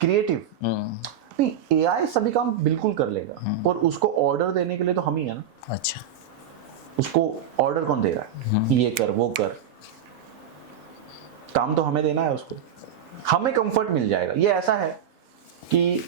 क्रिएटिव नहीं, एआई सभी काम बिल्कुल कर लेगा, और उसको ऑर्डर देने के लिए तो हम ही है ना। अच्छा, उसको ऑर्डर कौन दे रहा है, ये कर वो कर, काम तो हमें देना है उसको। हमें कंफर्ट मिल जाएगा। ये ऐसा है कि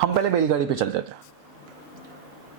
हम पहले बैलगाड़ी पे चलते थे,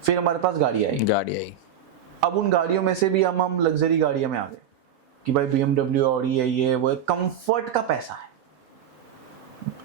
फिर हमारे पास गाड़ी आई, अब उन गाड़ियों में से भी हम लग्जरी गाड़ियों में आ गए कि भाई BMW ऑडी है, ये वो, कंफर्ट का पैसा है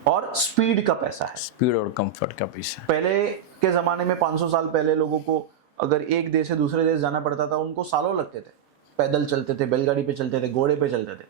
और स्पीड का पैसा है। स्पीड और कंफर्ट का पैसा। पहले के जमाने में 500 साल पहले लोगों को अगर एक देश से दूसरे देश जाना पड़ता था, उनको सालों लगते थे। पैदल चलते थे, बैलगाड़ी पे चलते थे, घोड़े पे चलते थे।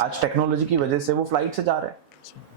आज टेक्नोलॉजी की वजह से वो फ्लाइट से जा रहे हैं,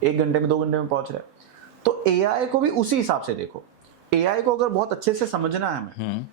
1 घंटे में 2 घंटे में पहुंच रहे हैं। तो एआई को भी उसी हिसाब से देखो। एआई को अगर बहुत अच्छे से समझना है हमें,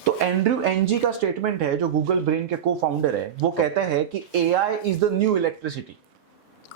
तो एंड्रयू एनजी का स्टेटमेंट है, जो गूगल ब्रेन के को फाउंडर है, वो कहते हैं कि AI is the new electricity.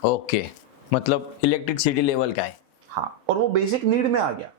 Okay, मतलब इलेक्ट्रिसिटी लेवल का है। हाँ, और वो बेसिक नीड में आ गया।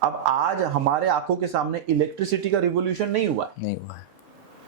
अब आज हमारे आंखों के सामने इलेक्ट्रिसिटी का रिवॉल्यूशन नहीं हुआ है,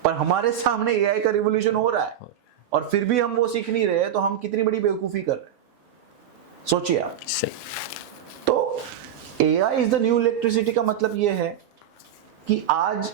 पर हमारे सामने एआई का रिवॉल्यूशन हो रहा है, और फिर भी हम वो सीख नहीं रहे, तो हम कितनी बड़ी बेवकूफी कर रहे हैं, सोचिए आप। सही। तो AI is the new electricity का मतलब ये है कि आज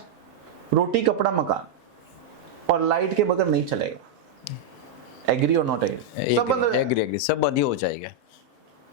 रोटी कपड़ा मकान और लाइट के बगैर नहीं चलेगा। एग्री और नॉट एग्री? एग्री, सब बंद ही हो जाएगा।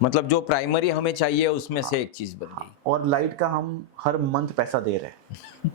मतलब जो प्राइमरी हमें चाहिए उसमें से एक चीज बन गई। और लाइट का हम हर मंथ पैसा दे रहे हैं।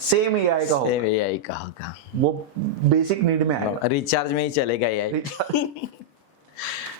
सेम एआई का होगा, एआई का होगा, वो बेसिक नीड में आएगा, रिचार्ज में ही चलेगा एआई।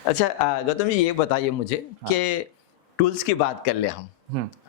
अच्छा गौतम जी, ये बताइए मुझे कि टूल्स की बात कर ले हम।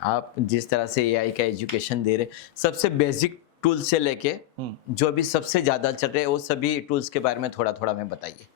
आप जिस तरह से एआई का एजुकेशन दे रहे, सबसे बेसिक टूल से लेके जो अभी सबसे ज्यादा चल रहे हैं, वो सभी टूल्स के बारे में थोड़ा थोड़ा हमें बताइए।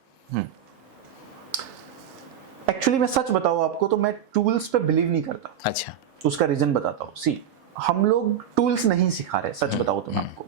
एक्चुअली मैं सच बताऊं आपको, तो मैं टूल्स पे बिलीव नहीं करता। अच्छा, उसका रीजन बताता हूं। सी, हम लोग टूल्स नहीं सिखा रहे, सच बताओ तो मैं आपको।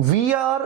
We are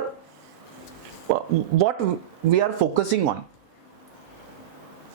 what we are focusing on,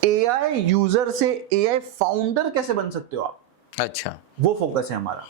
AI user से एआई फाउंडर कैसे बन सकते हो आप। अच्छा, वो फोकस है हमारा।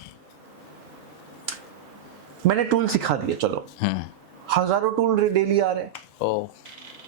मैंने टूल सिखा दिए, चलो हजारों टूल डेली आ रहे हैं। ओ,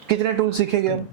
कितने टूल सीखेंगे हम,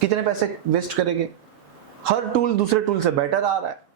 कितने पैसे वेस्ट करेंगे। हर टूल दूसरे टूल से बेटर आ रहा है।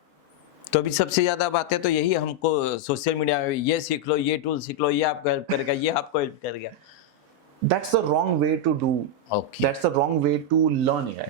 तो अभी सबसे ज्यादा बातें तो यही हमको सोशल मीडिया में, ये सीख लो, ये टूल सीख लो, ये आपको हेल्प करेगा, ये आपको हेल्प करेगा। That's the wrong way to do. Okay. That's the wrong way to learn AI.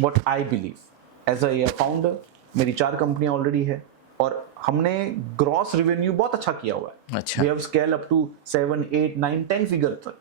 What I believe. As a AI founder, मेरी 4 कंपनियां ऑलरेडी है, और हमने ग्रॉस रेवेन्यू बहुत अच्छा किया हुआ है। अच्छा। We have scale up to 7, 8, 9, 10 figure तक,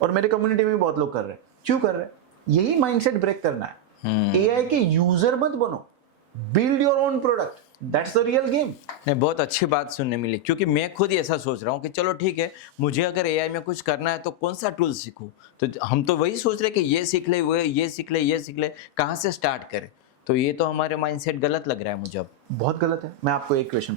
और मेरे कम्युनिटी में भी बहुत लोग कर रहे हैं। क्यों कर रहे हैं? यही माइंडसेट ब्रेक करना है। एआई के यूजर मत बनो, build your own product, that's the real game. नहीं, बहुत अच्छी बात सुनने मिली, क्योंकि मैं खुद ही ऐसा सोच रहा हूँ कि चलो ठीक है, मुझे अगर एआई में कुछ करना है तो कौन सा टूल सीखूं। तो हम तो वही सोच रहे कि ये सीख ले, वो ये सीख ले, ये सीख ले, कहाँ से स्टार्ट करें। तो ये तो हमारे माइंडसेट गलत लग रहा है मुझे अब। बहुत गलत है। मैं आपको एक क्वेश्चन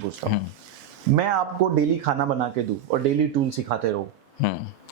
पूछता हूँ, मैं आपको डेली खाना बना के दूं और डेली टूल सिखाते रहो,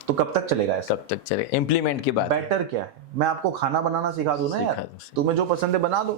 तो कब तक चलेगा ऐसा? कब तक चलेगा? इम्प्लीमेंट की बात है। बेटर क्या है, मैं आपको खाना बनाना सिखा दूं ना सिखा यार, दूं। तुम्हें जो पसंद है बना दो।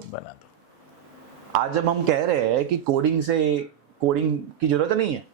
आज जब हम कह रहे हैं कि कोडिंग की जरूरत नहीं है,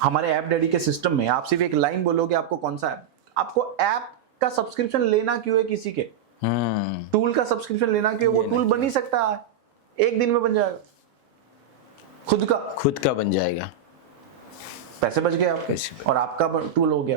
हमारे ऐप डैडी के सिस्टम में आप सिर्फ एक लाइन बोलोगे आपको कौन सा ऐप, आपको ऐप का सब्सक्रिप्शन लेना क्यों है किसी के, टूल का सब्सक्रिप्शन लेना क्यों है? वो टूल बन ही सकता है, एक दिन में बन जाएगा, खुद का बन जाएगा, पैसे बच गए आपके और आपका टूल हो गया।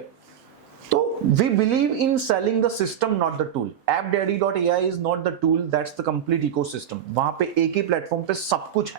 तो we believe in selling the system, not the tool. AppDaddy.ai is not the tool, that's the complete ecosystem. वहां पे एक ही प्लेटफॉर्म पे सब कुछ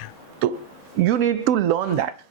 है। तो you need to learn that.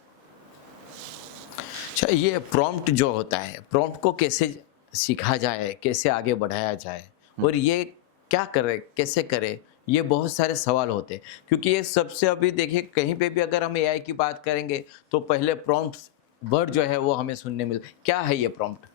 अच्छा, ये प्रॉम्प्ट जो होता है, प्रॉम्प्ट को कैसे सीखा जाए, कैसे आगे बढ़ाया जाए, और ये क्या करे, कैसे करे, ये बहुत सारे सवाल होते हैं, क्योंकि ये सबसे अभी देखिए कहीं पे भी अगर हम एआई की बात करेंगे तो पहले प्रॉम्प्ट वर्ड जो है वो हमें सुनने मिल, क्या है ये प्रॉम्प्ट?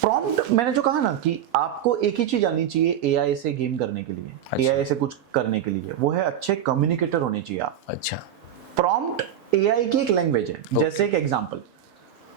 प्रॉम्प्ट मैंने जो कहा ना कि आपको एक ही चीज आनी चाहिए एआई से गेम करने के लिए, अच्छा। एआई से कुछ करने के लिए, वो है अच्छे कम्युनिकेटर होने चाहिए आप। अच्छा। प्रॉम्प्ट एआई की एक लैंग्वेज है। जैसे एक एग्जांपल,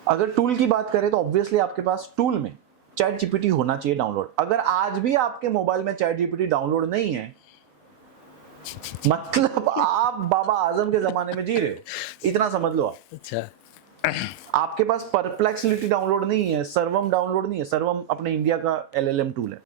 अगर टूल की बात करें तो ऑब्वियसली आपके पास टूल में चैट जीपीटी होना चाहिए डाउनलोड। अगर आज भी आपके मोबाइल में चैट जीपीटी डाउनलोड नहीं है, मतलब आप बाबा आजम के जमाने में जी रहे हो, इतना समझ लो आप। अच्छा। आपके पास परप्लेक्सिटी डाउनलोड नहीं है, सर्वम डाउनलोड नहीं है, सर्वम अपने इंडिया का एलएलएम टूल है,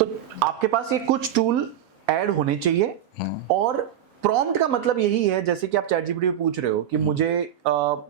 तो आपके पास ये कुछ टूल ऐड होने चाहिए। और प्रॉम्प्ट का मतलब यही है, जैसे कि आप चैट जीपीटी पे पूछ रहे हो कि मुझे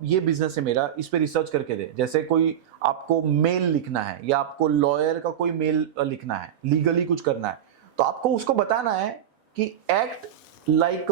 ये बिजनेस है मेरा, इस पे रिसर्च करके दे। जैसे कोई आपको मेल लिखना है या आपको लॉयर का कोई मेल लिखना है, लीगली कुछ करना है, तो आपको उसको बताना है कि act like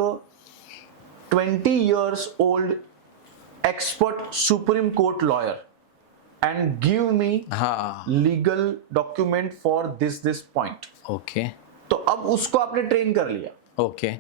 20 years old expert Supreme Court lawyer and give me हाँ। Legal document for this point. Okay. तो अब उसको आपने ट्रेन कर लिया, ओके।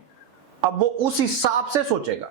अब वो उस हिसाब से सोचेगा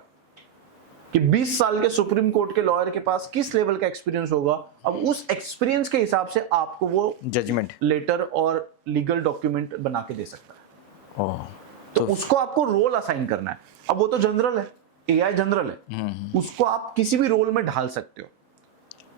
कि 20 साल के सुप्रीम कोर्ट के लॉयर के पास किस लेवल का एक्सपीरियंस होगा। अब उस एक्सपीरियंस के हिसाब से आपको वो जजमेंट लेटर और लीगल डॉक्यूमेंट बना के दे सकता है। ओह। तो उसको आपको रोल असाइन करना है। अब वो तो जनरल है, एआई जनरल है, उसको आप किसी भी रोल में ढाल सकते हो।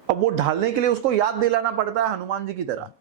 अब वो ढालने के लिए उसको याद दिलाना पड़ता है हनुमान जी की तरह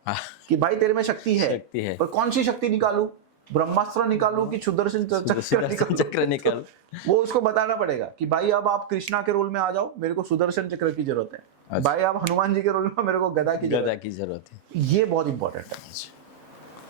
कि भाई तेरे में शक्ति है, पर कौन सी शक्ति निकालूं, ब्रह्मास्त्र निकालूं कि सुदर्शन चक्र निकाल। वो उसको बताना पड़ेगा कि भाई अब आप कृष्णा के रोल में आ जाओ, मेरे को सुदर्शन चक्र की जरूरत है। अच्छा। भाई आप हनुमान जी के रोल में, मेरे को गदा की जरूरत है। ये बहुत इंपॉर्टेंट है।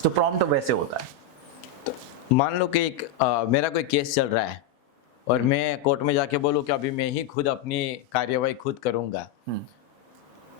तो प्रॉम्प्ट वैसे होता है। मान लो कि एक मेरा कोई केस चल रहा है और मैं कोर्ट में जाके बोलूँ कि अभी मैं ही खुद अपनी कार्यवाही खुद करूँगा,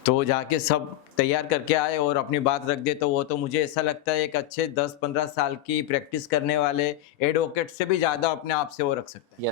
तो जाके सब तैयार करके आए और अपनी बात रख दे, तो वो तो मुझे ऐसा लगता है एक अच्छे 10-15 साल की प्रैक्टिस करने वाले एडवोकेट से भी ज़्यादा अपने आप से वो रख सकता है।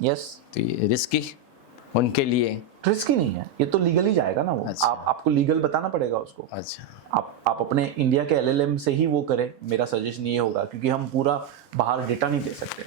यस। तो ये रिस्की उनके लिए। रिस्की नहीं है, ये तो लीगली जाएगा ना वो। अच्छा। आपको लीगल बताना पड़ेगा उसको। अच्छा। आप अपने इंडिया के एलएलएम से ही वो करें, मेरा सजेशन ये होगा, क्योंकि हम पूरा बाहर डेटा नहीं दे सकते,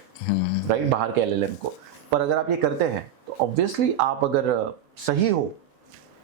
राइट, बाहर के एलएलएम को। पर अगर आप ये करते हैं तो ऑब्वियसली आप अगर सही हो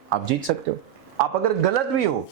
आप जीत सकते हो। आप अगर गलत भी हो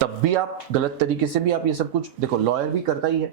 तब भी आप गलत तरीके से भी आप ये सब कुछ, देखो लॉयर भी करता ही है,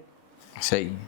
सही है।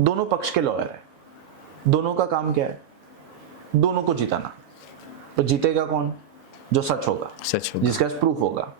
दोनों पक्ष के लॉयर है, दोनों का काम क्या है, दोनों को जिताना। तो जीतेगा कौन? जो सच होगा, जिसके पास प्रूफ होगा।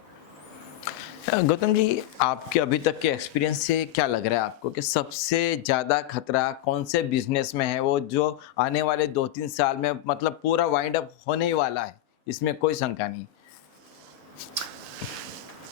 गौतम जी, आपके अभी तक के एक्सपीरियंस से क्या लग रहा है आपको कि सबसे ज़्यादा खतरा कौन से बिजनेस में है, वो जो आने वाले 2-3 साल में मतलब पूरा वाइंड अप होने ही वाला है, इसमें कोई शंका नहीं?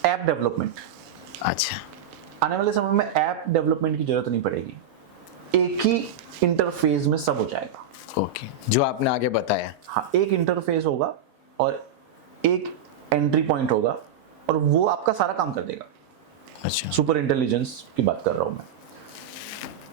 App development. अच्छा। आने वाले समय में ऐप डेवलपमेंट की जरूरत नहीं पड़ेगी, एक ही इंटरफेस में सब हो जाएगा। ओके, जो आपने आगे बताया। हाँ, एक इंटरफेस होगा और एक एंट्री पॉइंट होगा और वो आपका सारा काम कर देगा। अच्छा। सुपर इंटेलिजेंस की बात कर रहा हूं मैं।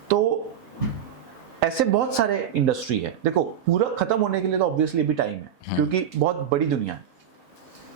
तो ऐसे बहुत सारे इंडस्ट्री है। देखो, पूरा खत्म होने के लिए तो ऑब्वियसली अभी टाइम है, क्योंकि बहुत बड़ी दुनिया है,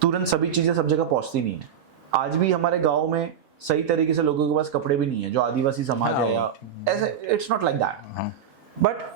तुरंत सभी चीजें सब जगह पहुंचती नहीं है। आज भी हमारे गांव में सही तरीके से लोगों के पास कपड़े भी नहीं है, जो आदिवासी समाज है या ऐसे, it's not like that. But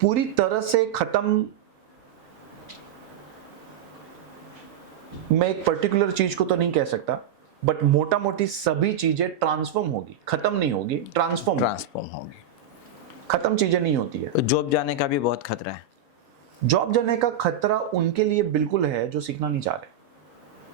पूरी तरह से खत्म, मैं एक पर्टिकुलर चीज को तो नहीं कह सकता, बट मोटा मोटी सभी चीजें ट्रांसफॉर्म होगी, खत्म नहीं होगी, ट्रांसफॉर्म होगी। खत्म चीजें नहीं होती है। तो जॉब जाने का भी बहुत खतरा है। जॉब जाने का खतरा उनके लिए बिल्कुल है जो सीखना नहीं चाह रहे,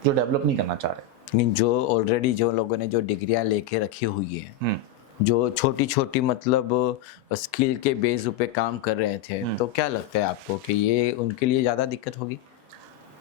जो डेवलप नहीं करना चाह रहे। लेकिन जो ऑलरेडी जो लोगों ने जो डिग्रियां लेके रखी हुई है, जो छोटी छोटी मतलब स्किल के बेस पे काम कर रहे थे, तो क्या लगता है आपको कि ये उनके लिए ज़्यादा दिक्कत होगी?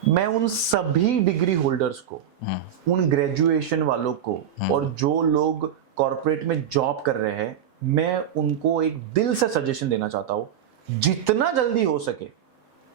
मैं उन सभी डिग्री होल्डर्स को, उन ग्रेजुएशन वालों को और जो लोग कॉर्पोरेट में जॉब कर रहे हैं, मैं उनको एक दिल से सजेशन देना चाहता हूँ, जितना जल्दी हो सके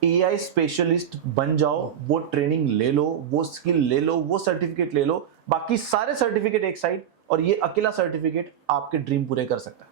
एआई स्पेशलिस्ट बन जाओ। वो ट्रेनिंग ले लो, वो स्किल ले लो, वो सर्टिफिकेट ले लो। बाकी सारे सर्टिफिकेट एक साइड, और ये अकेला सर्टिफिकेट आपके ड्रीम पूरे कर सकता है।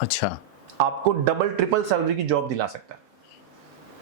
अच्छा। आपको डबल ट्रिपल सैलरी की जॉब दिला सकता है।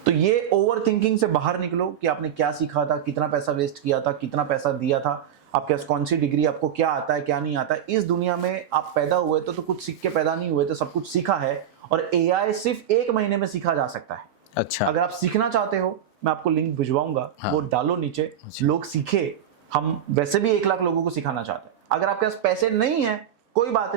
तो ये ओवर थिंकिंग से बाहर निकलो कि आपने क्या सीखा था, कितना पैसा वेस्ट किया था, कितना पैसा दिया था। आपके पास कौन सी डिग्री, आपको क्या आता है क्या नहीं आता है। इस दुनिया में आप पैदा हुए तो कुछ सीख के पैदा नहीं हुए, तो सब कुछ सीखा है। और एआई सिर्फ 1 महीने में सीखा जा सकता है। अच्छा। अगर आप सीखना चाहते हो, मैं आपको लिंक भिजवाऊंगा, हाँ। वो डालो नीचे, लोग सीखे। हम वैसे भी 1 लाख लोगों को सिखाना चाहते हैं। अगर आपके पास पैसे नहीं है, कोई बात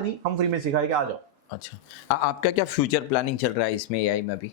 नहीं, हम फ्री में सिखाएंगे, आ जाओ। अच्छा, आपका क्या फ्यूचर प्लानिंग चल रहा है इसमें एआई में अभी?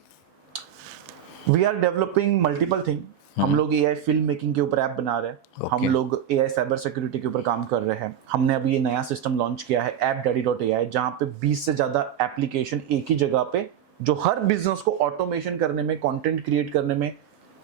We are developing multiple thing. हम लोग एआई फिल्म मेकिंग के ऊपर ऐप बना रहे हैं। हम लोग एआई साइबर सिक्योरिटी के ऊपर काम कर रहे हैं। हमने अभी ये नया सिस्टम लॉन्च किया है appdaddy.ai, जहां पे 20 से ज्यादा एप्लीकेशन एक ही जगह पे, जो हर बिजनेस को ऑटोमेशन करने में, कंटेंट क्रिएट करने में,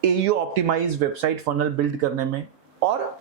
AEO optimise website funnel build करने में और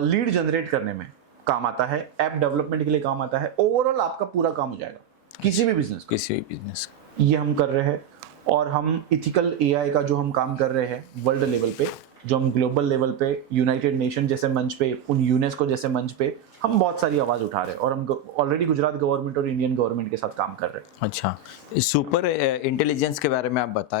लीड जनरेट करने में काम आता है। ऐप डेवलपमेंट के लिए काम आता है। ओवरऑल आपका पूरा काम हो जाएगा किसी भी बिजनेस को। किसी भी बिजनेस ये हम कर रहे हैं। और हम इथिकल एआई का जो हम काम कर रहे हैं वर्ल्ड लेवल पे, जो हम ग्लोबल लेवल पे यूनाइटेड नेशन जैसे मंच पे, उन यूनेस्को जैसे मंच पे हम बहुत सारी आवाज़ उठा रहे हैं। और हम ऑलरेडी गुजरात गवर्नमेंट और इंडियन गवर्नमेंट के साथ काम कर रहे हैं। अच्छा, सुपर इंटेलिजेंस के बारे में आप बता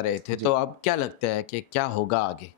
रहे थे, तो अब क्या लगता है कि क्या होगा आगे?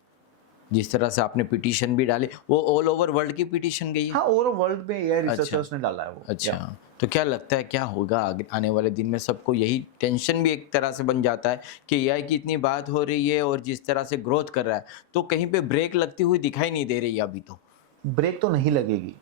जिस तरह से आपने पिटीशन भी डाली, वो ऑल ओवर वर्ल्ड की पिटीशन गई है? हाँ, ओवर वर्ल्ड में एआई रिसर्चर्स ने डाला है वो। अच्छा, तो क्या लगता है क्या होगा आगे आने वाले दिन में? सबको यही टेंशन भी एक तरह से बन जाता है कि एआई की इतनी बात हो रही है और जिस तरह से ग्रोथ कर रहा है, तो कहीं पे ब्रेक लगती हुई दिखाई नहीं दे रही है अभी तो। ब्रेक तो नहीं लगेगी,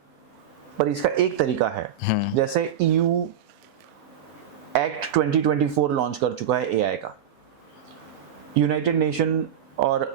पर इसका एक तरीका है। जैसे EU एक्ट 2024 लॉन्च कर चुका है एआई का। यूनाइटेड नेशन और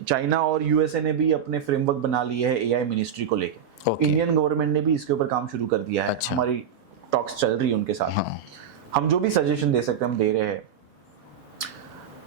चाइना और यूएसए ने भी अपने फ्रेमवर्क बना लिए है एआई मिनिस्ट्री को लेके। इंडियन गवर्नमेंट ने भी इसके ऊपर काम शुरू कर दिया है। अच्छा। हमारी टॉक्स चल रही है उनके साथ। हम जो भी सजेशन दे सकते हैं हम दे रहे हैं।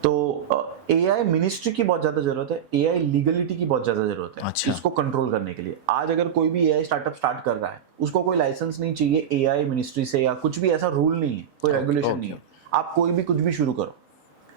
तो एआई मिनिस्ट्री की बहुत ज्यादा जरूरत है, एआई लीगलिटी की बहुत ज्यादा जरूरत है। अच्छा। इसको कंट्रोल करने के लिए आज अगर कोई भी एआई स्टार्टअप स्टार्ट कर रहा है, उसको कोई लाइसेंस नहीं चाहिए एआई मिनिस्ट्री से, या कुछ भी ऐसा रूल नहीं है, कोई रेगुलेशन नहीं है। आप कोई भी कुछ भी शुरू करो,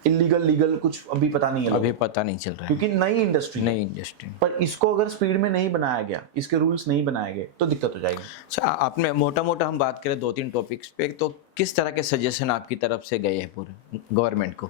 इलीगल लीगल कुछ अभी पता नहीं है, अभी पता नहीं चल रहा है क्योंकि नई इंडस्ट्री पर इसको अगर स्पीड में नहीं बनाया गया, इसके रूल्स नहीं बनाए गए, तो दिक्कत हो जाएगी। अच्छा, आपने मोटा मोटा हम बात करें 2-3 टॉपिक्स पे, तो किस तरह के सजेशन आपकी तरफ से गए हैं पूरे गवर्नमेंट को?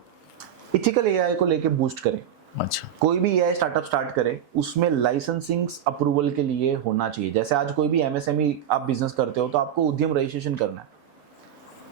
इथिकल एआई को लेके बूस्ट करें। अच्छा, कोई भी एआई स्टार्टअप स्टार्ट करे, उसमें लाइसेंसिंग अप्रूवल के लिए होना चाहिए। जैसे आज कोई भी एमएसएमई आप बिजनेस करते हो तो आपको उद्यम रजिस्ट्रेशन करना है,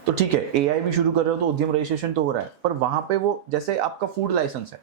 तो ठीक है एआई भी शुरू कर रहे हो तो उद्यम रजिस्ट्रेशन तो हो रहा है, पर वहां पे वो जैसे आपका फूड लाइसेंस है,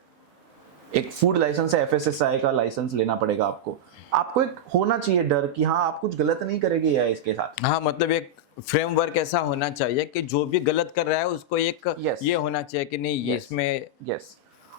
एक फूड लाइसेंस है, एफएसएसआई का लाइसेंस लेना पड़ेगा आपको एक होना चाहिए डर कि हाँ आप कुछ गलत नहीं करेंगे एआई इसके साथ। हाँ, मतलब एक फ्रेमवर्क ऐसा होना चाहिए कि जो भी गलत कर रहा है उसको एक ये होना चाहिए कि नहीं ये इसमें। यस,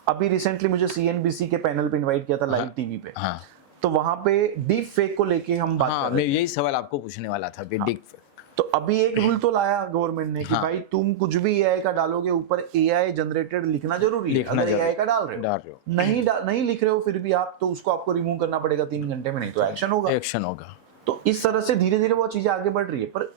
अभी रिसेंटली मुझे सीएनबीसी के पैनल पे इनवाइट किया था लाइव टीवी पे। हाँ, तो वहां पे डीप फेक को लेके हम बात कर मैं रहे थे। यही सवाल आपको पूछने वाला था, डीप फेक। तो अभी एक रूल तो लाया गवर्नमेंट ने कि भाई तुम कुछ भी एआई का डालोगे ऊपर एआई जनरेटेड लिखना जरूरी है। अगर एआई का डाल रहे हो नहीं लिख रहे हो फिर भी आप, तो उसको आपको रिमूव करना पड़ेगा 3 घंटे में, नहीं तो एक्शन होगा। तो इस तरह से धीरे धीरे वो चीजें आगे बढ़ रही है। पर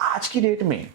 आज की डेट में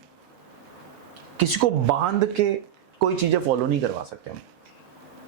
किसी को बांध के कोई चीजें फॉलो नहीं करवा सकते हम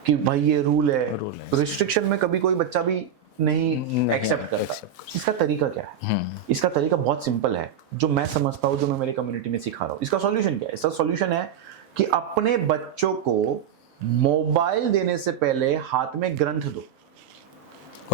कि भाई ये रूल है। रिस्ट्रिक्शन में कभी कोई बच्चा भी नहीं एक्सेप्ट करता। इसका तरीका क्या है? इसका तरीका बहुत सिंपल है, जो मैं समझता हूँ, जो मैं मेरे कम्युनिटी में सिखा रहा हूँ। इसका सॉल्यूशन क्या है? इसका सॉल्यूशन है कि अपने बच्चों को मोबाइल देने से पहले हाथ में ग्रंथ दो।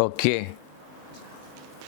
ओके।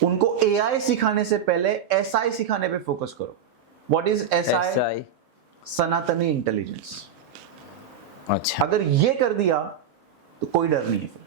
उनको एआई सिखाने से पहले एसआई सिखाने पे फोकस करो। What is SI? सनातनी इंटेलिजेंस। अच्छा, अगर ये कर दिया तो कोई डर नहीं है।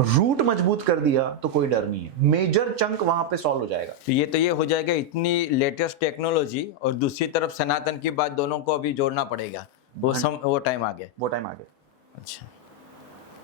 रूट मजबूत कर दिया तो कोई डर नहीं है। मेजर चंक वहां पे सॉल्व हो जाएगा। तो ये हो जाएगा इतनी लेटेस्ट टेक्नोलॉजी, और दूसरी तरफ सनातन की बात, दोनों को अभी जोड़ना पड़ेगा। वो टाइम आ गया। अच्छा,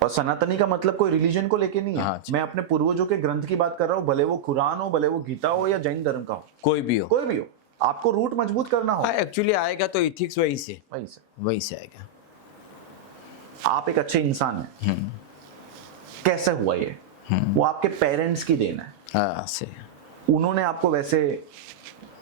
और सनातनी का मतलब कोई रिलीजन को लेके नहीं है। हाँ, मैं अपने पूर्वजों के ग्रंथ की बात कर रहा हूँ, भले वो कुरान हो, भले वो गीता हो, या जैन धर्म का हो, कोई भी हो। आपको रूट मजबूत करना हो। एक्चुअली आएगा तो इथिक्स वहीं से आएगा। आप एक अच्छे इंसान हैं। कैसे हुआ ये? वो आपके पेरेंट्स की देन है। उन्होंने आपको वैसे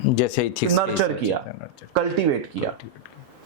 जैसे इथिक्स नर्चर किया, कल्टीवेट किया।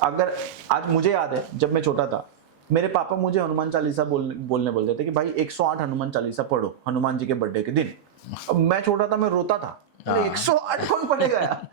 अगर आज मुझे याद है जब मैं छोटा था, मेरे पापा मुझे हनुमान चालीसा बोलने बोलते थे कि भाई 108 हनुमान चालीसा पढ़ो हनुमान जी के बर्थडे के दिन। अब मैं छोटा था, मैं रोता था, 108 कौन पढ़ेगा यार?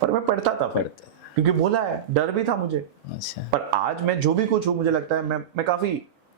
पर मैं पढ़ता था क्योंकि बोला है, डर भी था मुझे। अच्छा। पर आज मैं जो भी कुछ हूँ, मुझे लगता है मैं काफी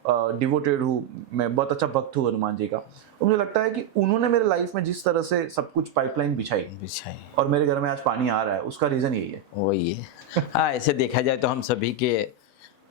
डिवोटेड हूँ, मैं बहुत अच्छा भक्त हूँ हनुमान जी का। और मुझे लगता है कि उन्होंने मेरे लाइफ में जिस तरह से सब कुछ पाइपलाइन बिछाई बिछाई और मेरे घर में आज पानी आ रहा है, उसका रीज़न यही है। वही है। हाँ, ऐसे देखा जाए तो हम सभी के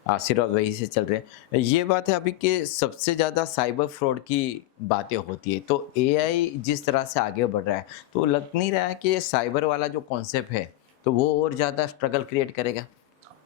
आशीर्वाद वही से चल रहे हैं। ये बात है अभी कि सबसे ज़्यादा साइबर फ्रॉड की बातें होती है, तो एआई जिस तरह से आगे बढ़ रहा है, तो लग नहीं रहा है कि ये साइबर वाला जो कॉन्सेप्ट है, तो वो और ज़्यादा स्ट्रगल क्रिएट करेगा?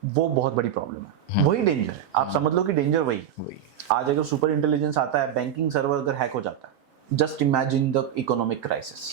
वो बहुत बड़ी प्रॉब्लम है, वही डेंजर है। आप समझ लो कि डेंजर वही है। वही। आज अगर सुपर इंटेलिजेंस आता है, बैंकिंग सर्वर अगर हैक हो जाता है, just imagine the economic crisis.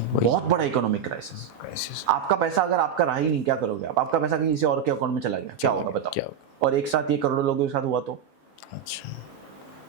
बहुत बड़ा इकोनॉमिक क्राइसिस। आपका पैसा अगर आपका रहा ही नहीं, क्या करोगे आप? आपका पैसा कहीं किसी और के अकाउंट में चला गया, क्या होगा बताओ? क्या होगा? और एक साथ ये करोड़ों लोगों के साथ हुआ तो अच्छा,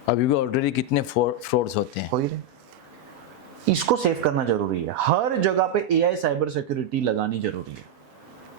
अभी भी ऑलरेडी कितने फ्रॉड्स होते हैं। हो ही रहे। इसको सेव करना जरूरी है। हर जगह पे एआई साइबर सिक्योरिटी लगानी जरूरी है।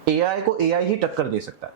एआई को एआई ही टक्कर दे सकता है।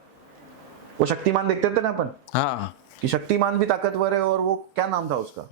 वो शक्तिमान देखते थे ना अपन, हाँ, कि शक्तिमान भी ताकतवर है, और वो क्या नाम था उसका,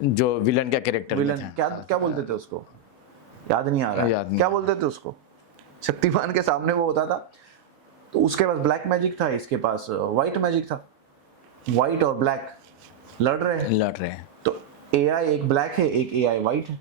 जो विलन का कैरेक्टर विलन, क्या क्या बोलते थे उसको, याद नहीं आ रहा याद है, नहीं। क्या बोलते थे उसको। शक्तिमान के सामने वो होता था, तो उसके पास ब्लैक मैजिक था, इसके पास व्हाइट मैजिक था। व्हाइट और ब्लैक लड़ रहे हैं, तो एआई एक ब्लैक है, एक एआई व्हाइट है,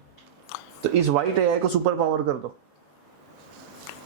तो इस व्हाइट एआई को सुपर पावर कर दो।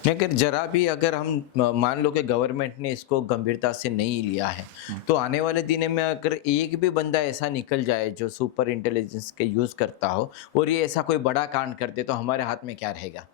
अगर जरा भी अगर हम मान लो कि गवर्नमेंट ने इसको गंभीरता से नहीं लिया है, तो आने वाले दिनों में अगर एक भी बंदा ऐसा निकल जाए जो सुपर इंटेलिजेंस के यूज़ करता हो और ये ऐसा कोई बड़ा कांड कर दे, तो हमारे हाथ में क्या रहेगा?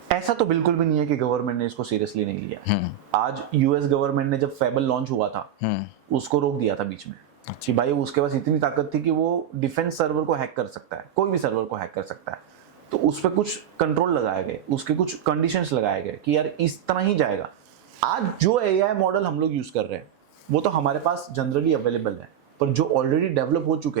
ऐसा तो बिल्कुल भी नहीं है कि गवर्नमेंट ने इसको सीरियसली नहीं लिया। आज यूएस गवर्नमेंट ने जब फेबल लॉन्च हुआ था, उसको रोक दिया था बीच में, कि भाई उसके पास इतनी ताकत थी कि वो डिफेंस सर्वर को हैक कर सकता है, कोई भी सर्वर को हैक कर सकता है। तो उस पर कुछ कंट्रोल लगाए गए, उसके कुछ कंडीशंस लगाए गए कि यार इस तरह ही जाएगा। आज जो एआई मॉडल हम लोग यूज कर रहे हैं, वो तो हमारे पास जनरली अवेलेबल है, पर जो ऑलरेडी डेवलप हो चुके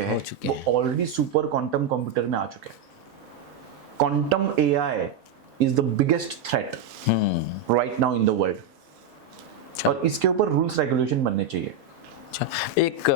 हैं वो ऑलरेडी सुपर क्वांटम कंप्यूटर में आ चुके हैं। Quantum AI is the biggest threat right now in the world, और इसके ऊपर रूल्स रेगुलेशन बनने चाहिए। अच्छा, एक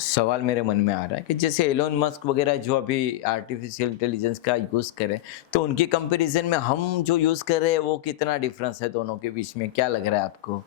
सवाल मेरे मन में आ रहा है कि जैसे एलोन मस्क वगैरह जो अभी आर्टिफिशियल इंटेलिजेंस का यूज़ करें, तो उनकी कंपैरिजन में हम जो यूज़ कर रहे हैं वो कितना डिफरेंस है दोनों के बीच में, क्या लग रहा है आपको?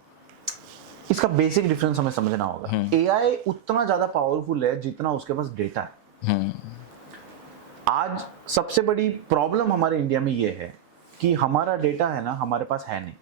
इसका बेसिक डिफरेंस हमें समझना होगा। एआई उतना ज्यादा पावरफुल है जितना उसके पास डेटा है। आज सबसे बड़ी प्रॉब्लम हमारे इंडिया में ये है कि हमारा डेटा है ना, हमारे पास है नहीं।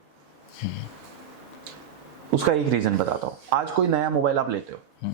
उसका एक रीजन बताता हूँ। आज कोई नया मोबाइल आप लेते हो,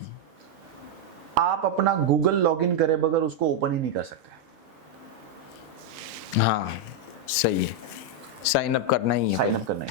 आप अपना गूगल लॉगिन करे बगैर उसको ओपन ही नहीं कर सकते। हाँ, सही है, साइन अप करना ही है, साइन अप करना है।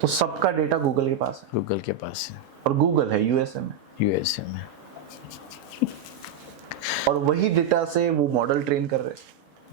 तो सबका डेटा गूगल के पास है, गूगल के पास है, और गूगल है यूएसए में। यूएसए में, और वही डेटा से वो मॉडल ट्रेन कर रहे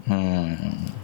हैं।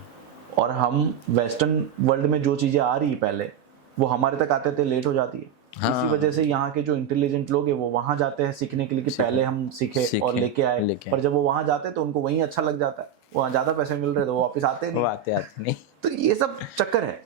और हम वेस्टर्न वर्ल्ड में जो चीजें आ रही पहले, वो हमारे तक आते थे लेट हो जाती है। इसी वजह से यहाँ के जो इंटेलिजेंट लोग हैं वो वहां जाते हैं सीखने के लिए कि पहले हम सीखे और लेके आए। पर जब वो वहां जाते हैं तो उनको वहीं अच्छा लग जाता है, वहाँ ज्यादा पैसे मिल रहे तो वो वापस आते नहीं, वो आते नहीं। तो ये सब चक्कर है।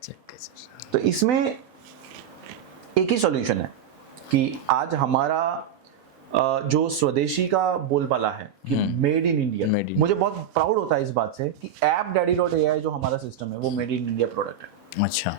तो इसमें एक ही सॉल्यूशन है कि आज हमारा जो स्वदेशी का बोलबाला है कि मेड इन इंडिया, मुझे बहुत प्राउड होता है इस बात से कि appdaddy.ai जो हमारा सिस्टम है वो मेड इन इंडिया प्रोडक्ट है। अच्छा,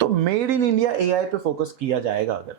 तो मेड इन इंडिया एआई पे फोकस किया जाएगा अगर,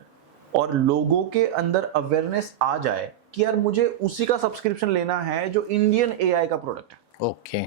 और लोगों के अंदर अवेयरनेस आ जाए कि यार मुझे उसी का सब्सक्रिप्शन लेना है जो इंडियन एआई का प्रोडक्ट है, ओके,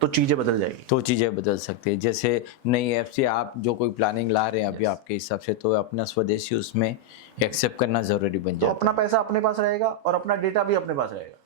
तो चीजें बदल जाएगी। तो चीज़ें बदल सकती है। जैसे नई ऐप से आप जो कोई प्लानिंग ला रहे हैं अभी आपके हिसाब से, तो अपना स्वदेशी उसमें एक्सेप्ट करना ज़रूरी बन तो जाता है। अपना पैसा अपने पास रहेगा और अपना डेटा भी अपने पास रहेगा।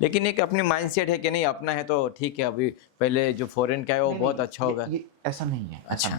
लेकिन एक अपनी माइंडसेट है कि नहीं, अपना है तो ठीक है, अभी पहले जो फॉरेन का है वो बहुत अच्छा होगा। ये ऐसा नहीं है। अच्छा,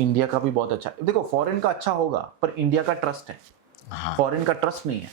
इंडिया का भी बहुत अच्छा है। देखो फॉरेन का अच्छा होगा, पर इंडिया का ट्रस्ट है, फॉरेन का ट्रस्ट नहीं है।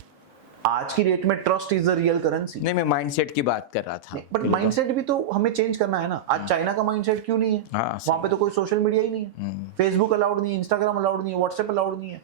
आज की डेट में trust is the real currency. नहीं, मैं माइंडसेट की बात कर रहा था। बट माइंडसेट भी तो हमें चेंज करना है ना। आज चाइना का माइंडसेट क्यों नहीं है? वहां पे तो कोई सोशल मीडिया ही नहीं है, फेसबुक अलाउड नहीं है, इंस्टाग्राम अलाउड नहीं है, व्हाट्सएप अलाउड नहीं है।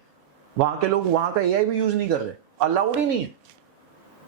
वहां के लोग वहां का एआई भी यूज नहीं कर रहे, अलाउड ही नहीं है।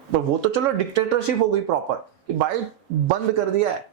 तो वो तो चलो डिक्टेटरशिप हो गई प्रॉपर कि भाई बंद कर दिया है,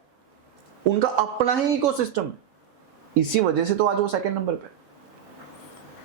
उनका अपना ही इकोसिस्टम है। इसी वजह से तो आज वो सेकंड नंबर पे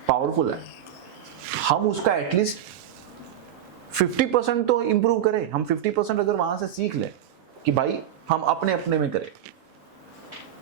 पावरफुल है। हम उसका एटलीस्ट 50% तो इंप्रूव करें। हम 50% अगर वहां से सीख ले कि भाई हम अपने अपने में करें,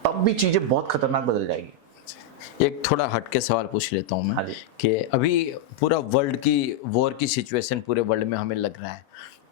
तब भी चीजें बहुत खतरनाक बदल जाएगी। एक थोड़ा हटके सवाल पूछ लेता हूँ हाँ मैं जी। कि अभी पूरा वर्ल्ड की वॉर की सिचुएशन पूरे वर्ल्ड में हमें लग रहा है,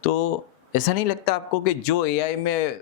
तो ऐसा नहीं लगता आपको कि जो एआई में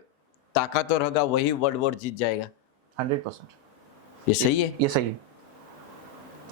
ताकतवर होगा वही वर्ल्ड वॉर जीत जाएगा? 100%। ये सही है? ये सही है।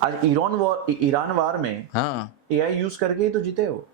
आज ईरान वार में हाँ, एआई यूज करके ही तो जीते हो।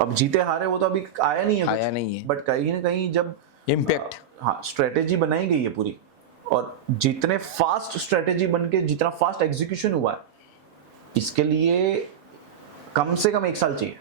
अब जीते हारे वो तो अभी आया नहीं है आया नहीं है। बट कहीं ना कहीं जब इम्पैक्ट। हाँ स्ट्रेटेजी बनाई गई है पूरी, और जितने फास्ट स्ट्रेटेजी बन के जितना फास्ट एग्जीक्यूशन हुआ है, इसके लिए कम से कम 1 साल चाहिए।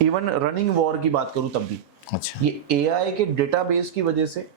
इवन रनिंग वॉर की बात करूं तब भी अच्छा। ये एआई के डेटाबेस की वजह से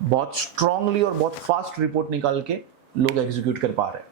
बहुत स्ट्रांगली और बहुत फास्ट रिपोर्ट निकाल के लोग एग्जीक्यूट कर पा रहे हैं।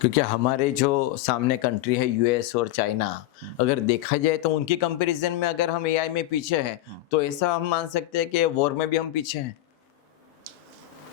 क्योंकि हमारे जो सामने कंट्री है यूएस और चाइना, अगर देखा जाए तो उनकी कंपैरिजन में अगर हम एआई में पीछे हैं, तो ऐसा हम मान सकते हैं कि वॉर में भी हम पीछे हैं।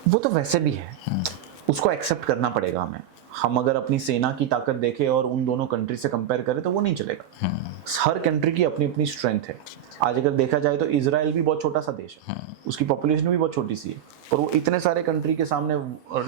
वो तो वैसे भी है, उसको एक्सेप्ट करना पड़ेगा हमें। हम अगर अपनी सेना की ताकत देखें और उन दोनों कंट्री से कंपेयर करें तो वो नहीं चलेगा। हर कंट्री की अपनी अपनी स्ट्रेंथ है। आज अगर देखा जाए तो इजराइल भी बहुत छोटा सा देश है, उसकी पॉपुलेशन भी बहुत छोटी सी है, और वो इतने सारे कंट्री के सामने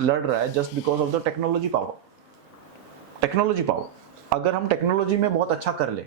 लड़ रहा है just because of the technology power. Technology power, अगर हम टेक्नोलॉजी में बहुत अच्छा कर ले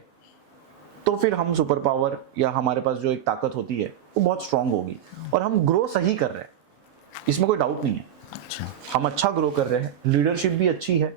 तो फिर हम सुपर पावर या हमारे पास जो एक ताकत होती है वो बहुत स्ट्रांग होगी। और हम ग्रो सही कर रहे हैं, इसमें कोई डाउट नहीं है। अच्छा। हम अच्छा ग्रो कर रहे हैं, लीडरशिप भी अच्छी है।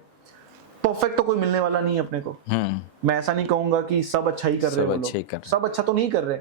परफेक्ट तो कोई मिलने वाला नहीं है अपने को। मैं ऐसा नहीं कहूंगा कि सब अच्छा ही कर रहे सब हैं, अच्छा ही कर रहे हैं। सब अच्छा तो नहीं कर रहे,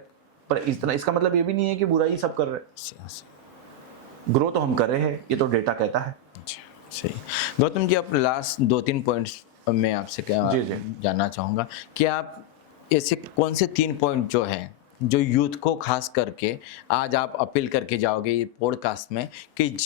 पर इतना इसका मतलब ये भी नहीं है कि बुराई सब कर रहे हैं। ग्रो तो हम कर रहे हैं, ये तो डेटा कहता है। अच्छा, सही। गौतम जी, आप लास्ट 2-3 पॉइंट्स मैं आपसे क्या जी। जानना चाहूँगा कि आप ऐसे कौन से 3 पॉइंट जो हैं जो यूथ को खास करके आज आप अपील करके जाओगे ये पॉडकास्ट में कि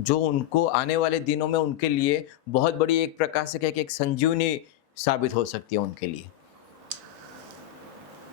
जो उनको आने वाले दिनों में उनके लिए बहुत बड़ी एक प्रकार से एक संजीवनी साबित हो सकती है उनके लिए?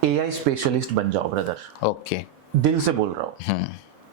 एआई स्पेशलिस्ट बन जाओ ब्रदर, ओके। दिल से बोल रहा हूँ।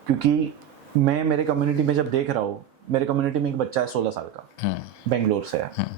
क्योंकि मैं मेरे कम्युनिटी में जब देख रहा हूँ, मेरे कम्युनिटी में एक बच्चा है 16 साल का, बेंगलोर से है,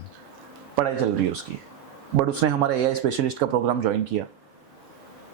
पढ़ाई चल रही है उसकी, बट उसने हमारा एआई स्पेशलिस्ट का प्रोग्राम ज्वाइन किया,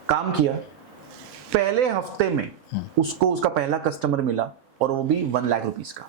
काम किया। पहले हफ्ते में उसको उसका पहला कस्टमर मिला, और वो भी 1 लाख रुपीस का।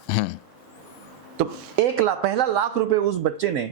तो पहला लाख रुपए उस बच्चे ने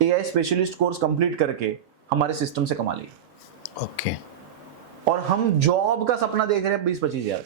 एआई स्पेशलिस्ट कोर्स कंप्लीट करके हमारे सिस्टम से कमा लिया। ओके। और हम जॉब का सपना देख रहे हैं 20-25 हजार।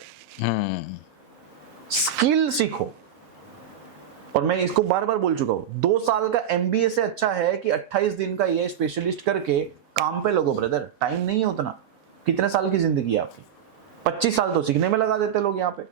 स्किल सीखो। और मैं इसको बार बार बोल चुका हूं, 2 साल का एमबीए से अच्छा है कि 28 दिन का एआई स्पेशलिस्ट करके काम पे लगो ब्रदर। टाइम नहीं है उतना। कितने साल की जिंदगी है आपकी? 25 साल तो सीखने में लगा देते लोग। यहाँ पे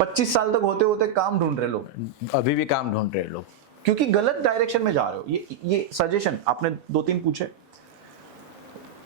25 साल तक होते होते काम ढूंढ रहे लोग, अभी भी काम ढूंढ रहे लोग, क्योंकि गलत डायरेक्शन में जा रहे हो। ये सजेशन आपने 2-3 पूछे।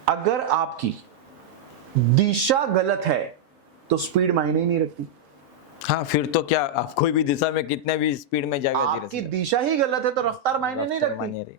अगर आपकी दिशा गलत है तो स्पीड मायने ही नहीं रखती। हाँ, फिर तो क्या आप कोई भी दिशा में कितने भी स्पीड में जाएगा, आपकी दिशा ही गलत है तो रफ्तार मायने नहीं रखती।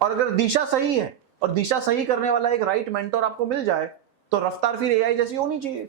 और अगर दिशा सही है और दिशा सही करने वाला एक राइट मेंटर आपको मिल जाए तो रफ्तार फिर एआई जैसी होनी चाहिए,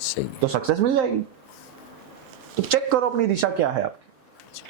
सही। तो सक्सेस मिल जाएगी। तो चेक करो अपनी दिशा क्या है आपकी।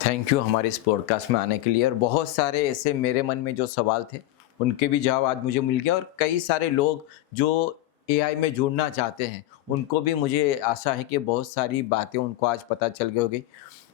थैंक यू हमारे इस पॉडकास्ट में आने के लिए। और बहुत सारे ऐसे मेरे मन में जो सवाल थे उनके भी जवाब आज मुझे मिल गया, और कई सारे लोग जो एआई में जुड़ना चाहते हैं उनको भी मुझे आशा है कि बहुत सारी बातें उनको आज पता चल गई होगी।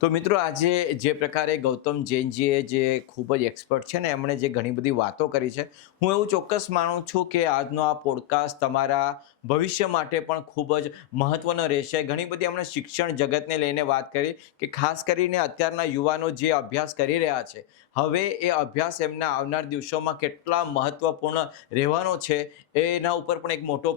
તો મિત્રો, આજે જે પ્રકારે ગૌતમ જૈનજીએ જે ખૂબ જ એક્સપર્ટ છે ને એમણે જે ઘણી બધી વાતો કરી છે, હું એવું ચોક્કસ માનું છું કે આજનો આ પોડકાસ્ટ તમારા ભવિષ્ય માટે પણ ખૂબ જ મહત્ત્વનો રહેશે. ઘણી બધી એમણે શિક્ષણ જગતને લઈને વાત કરી કે ખાસ કરીને અત્યારના યુવાનો જે અભ્યાસ કરી રહ્યા છે, હવે એ અભ્યાસ એમના આવનાર દિવસોમાં કેટલા મહત્ત્વપૂર્ણ રહેવાનો છે એના ઉપર પણ એક મોટો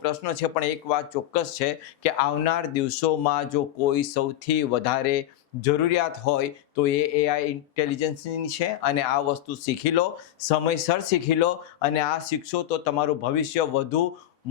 પ્રશ્ન છે. પણ એક વાત ચોક્કસ છે કે આવનાર દિવસોમાં જો કોઈ સૌથી વધારે જરૂરિયાત હોય તો એ એઆઈ ઇન્ટેલિજન્સની છે, અને આ વસ્તુ શીખી લો, સમયસર શીખી લો, અને આ શીખશો તો તમારું ભવિષ્ય વધુ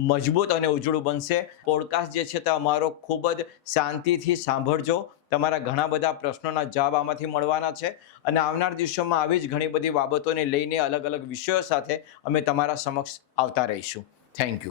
મજબૂત અને ઉજળું બનશે. પોડકાસ્ટ જે છે તે અમારો ખૂબ જ શાંતિથી સાંભળજો. તમારા ઘણા બધા પ્રશ્નોના જવાબ આમાંથી મળવાના છે, અને આવનાર દિવસોમાં આવી જ ઘણી બધી બાબતોને લઈને અલગ અલગ વિષયો સાથે અમે તમારા સમક્ષ આવતા રહીશું. Thank you.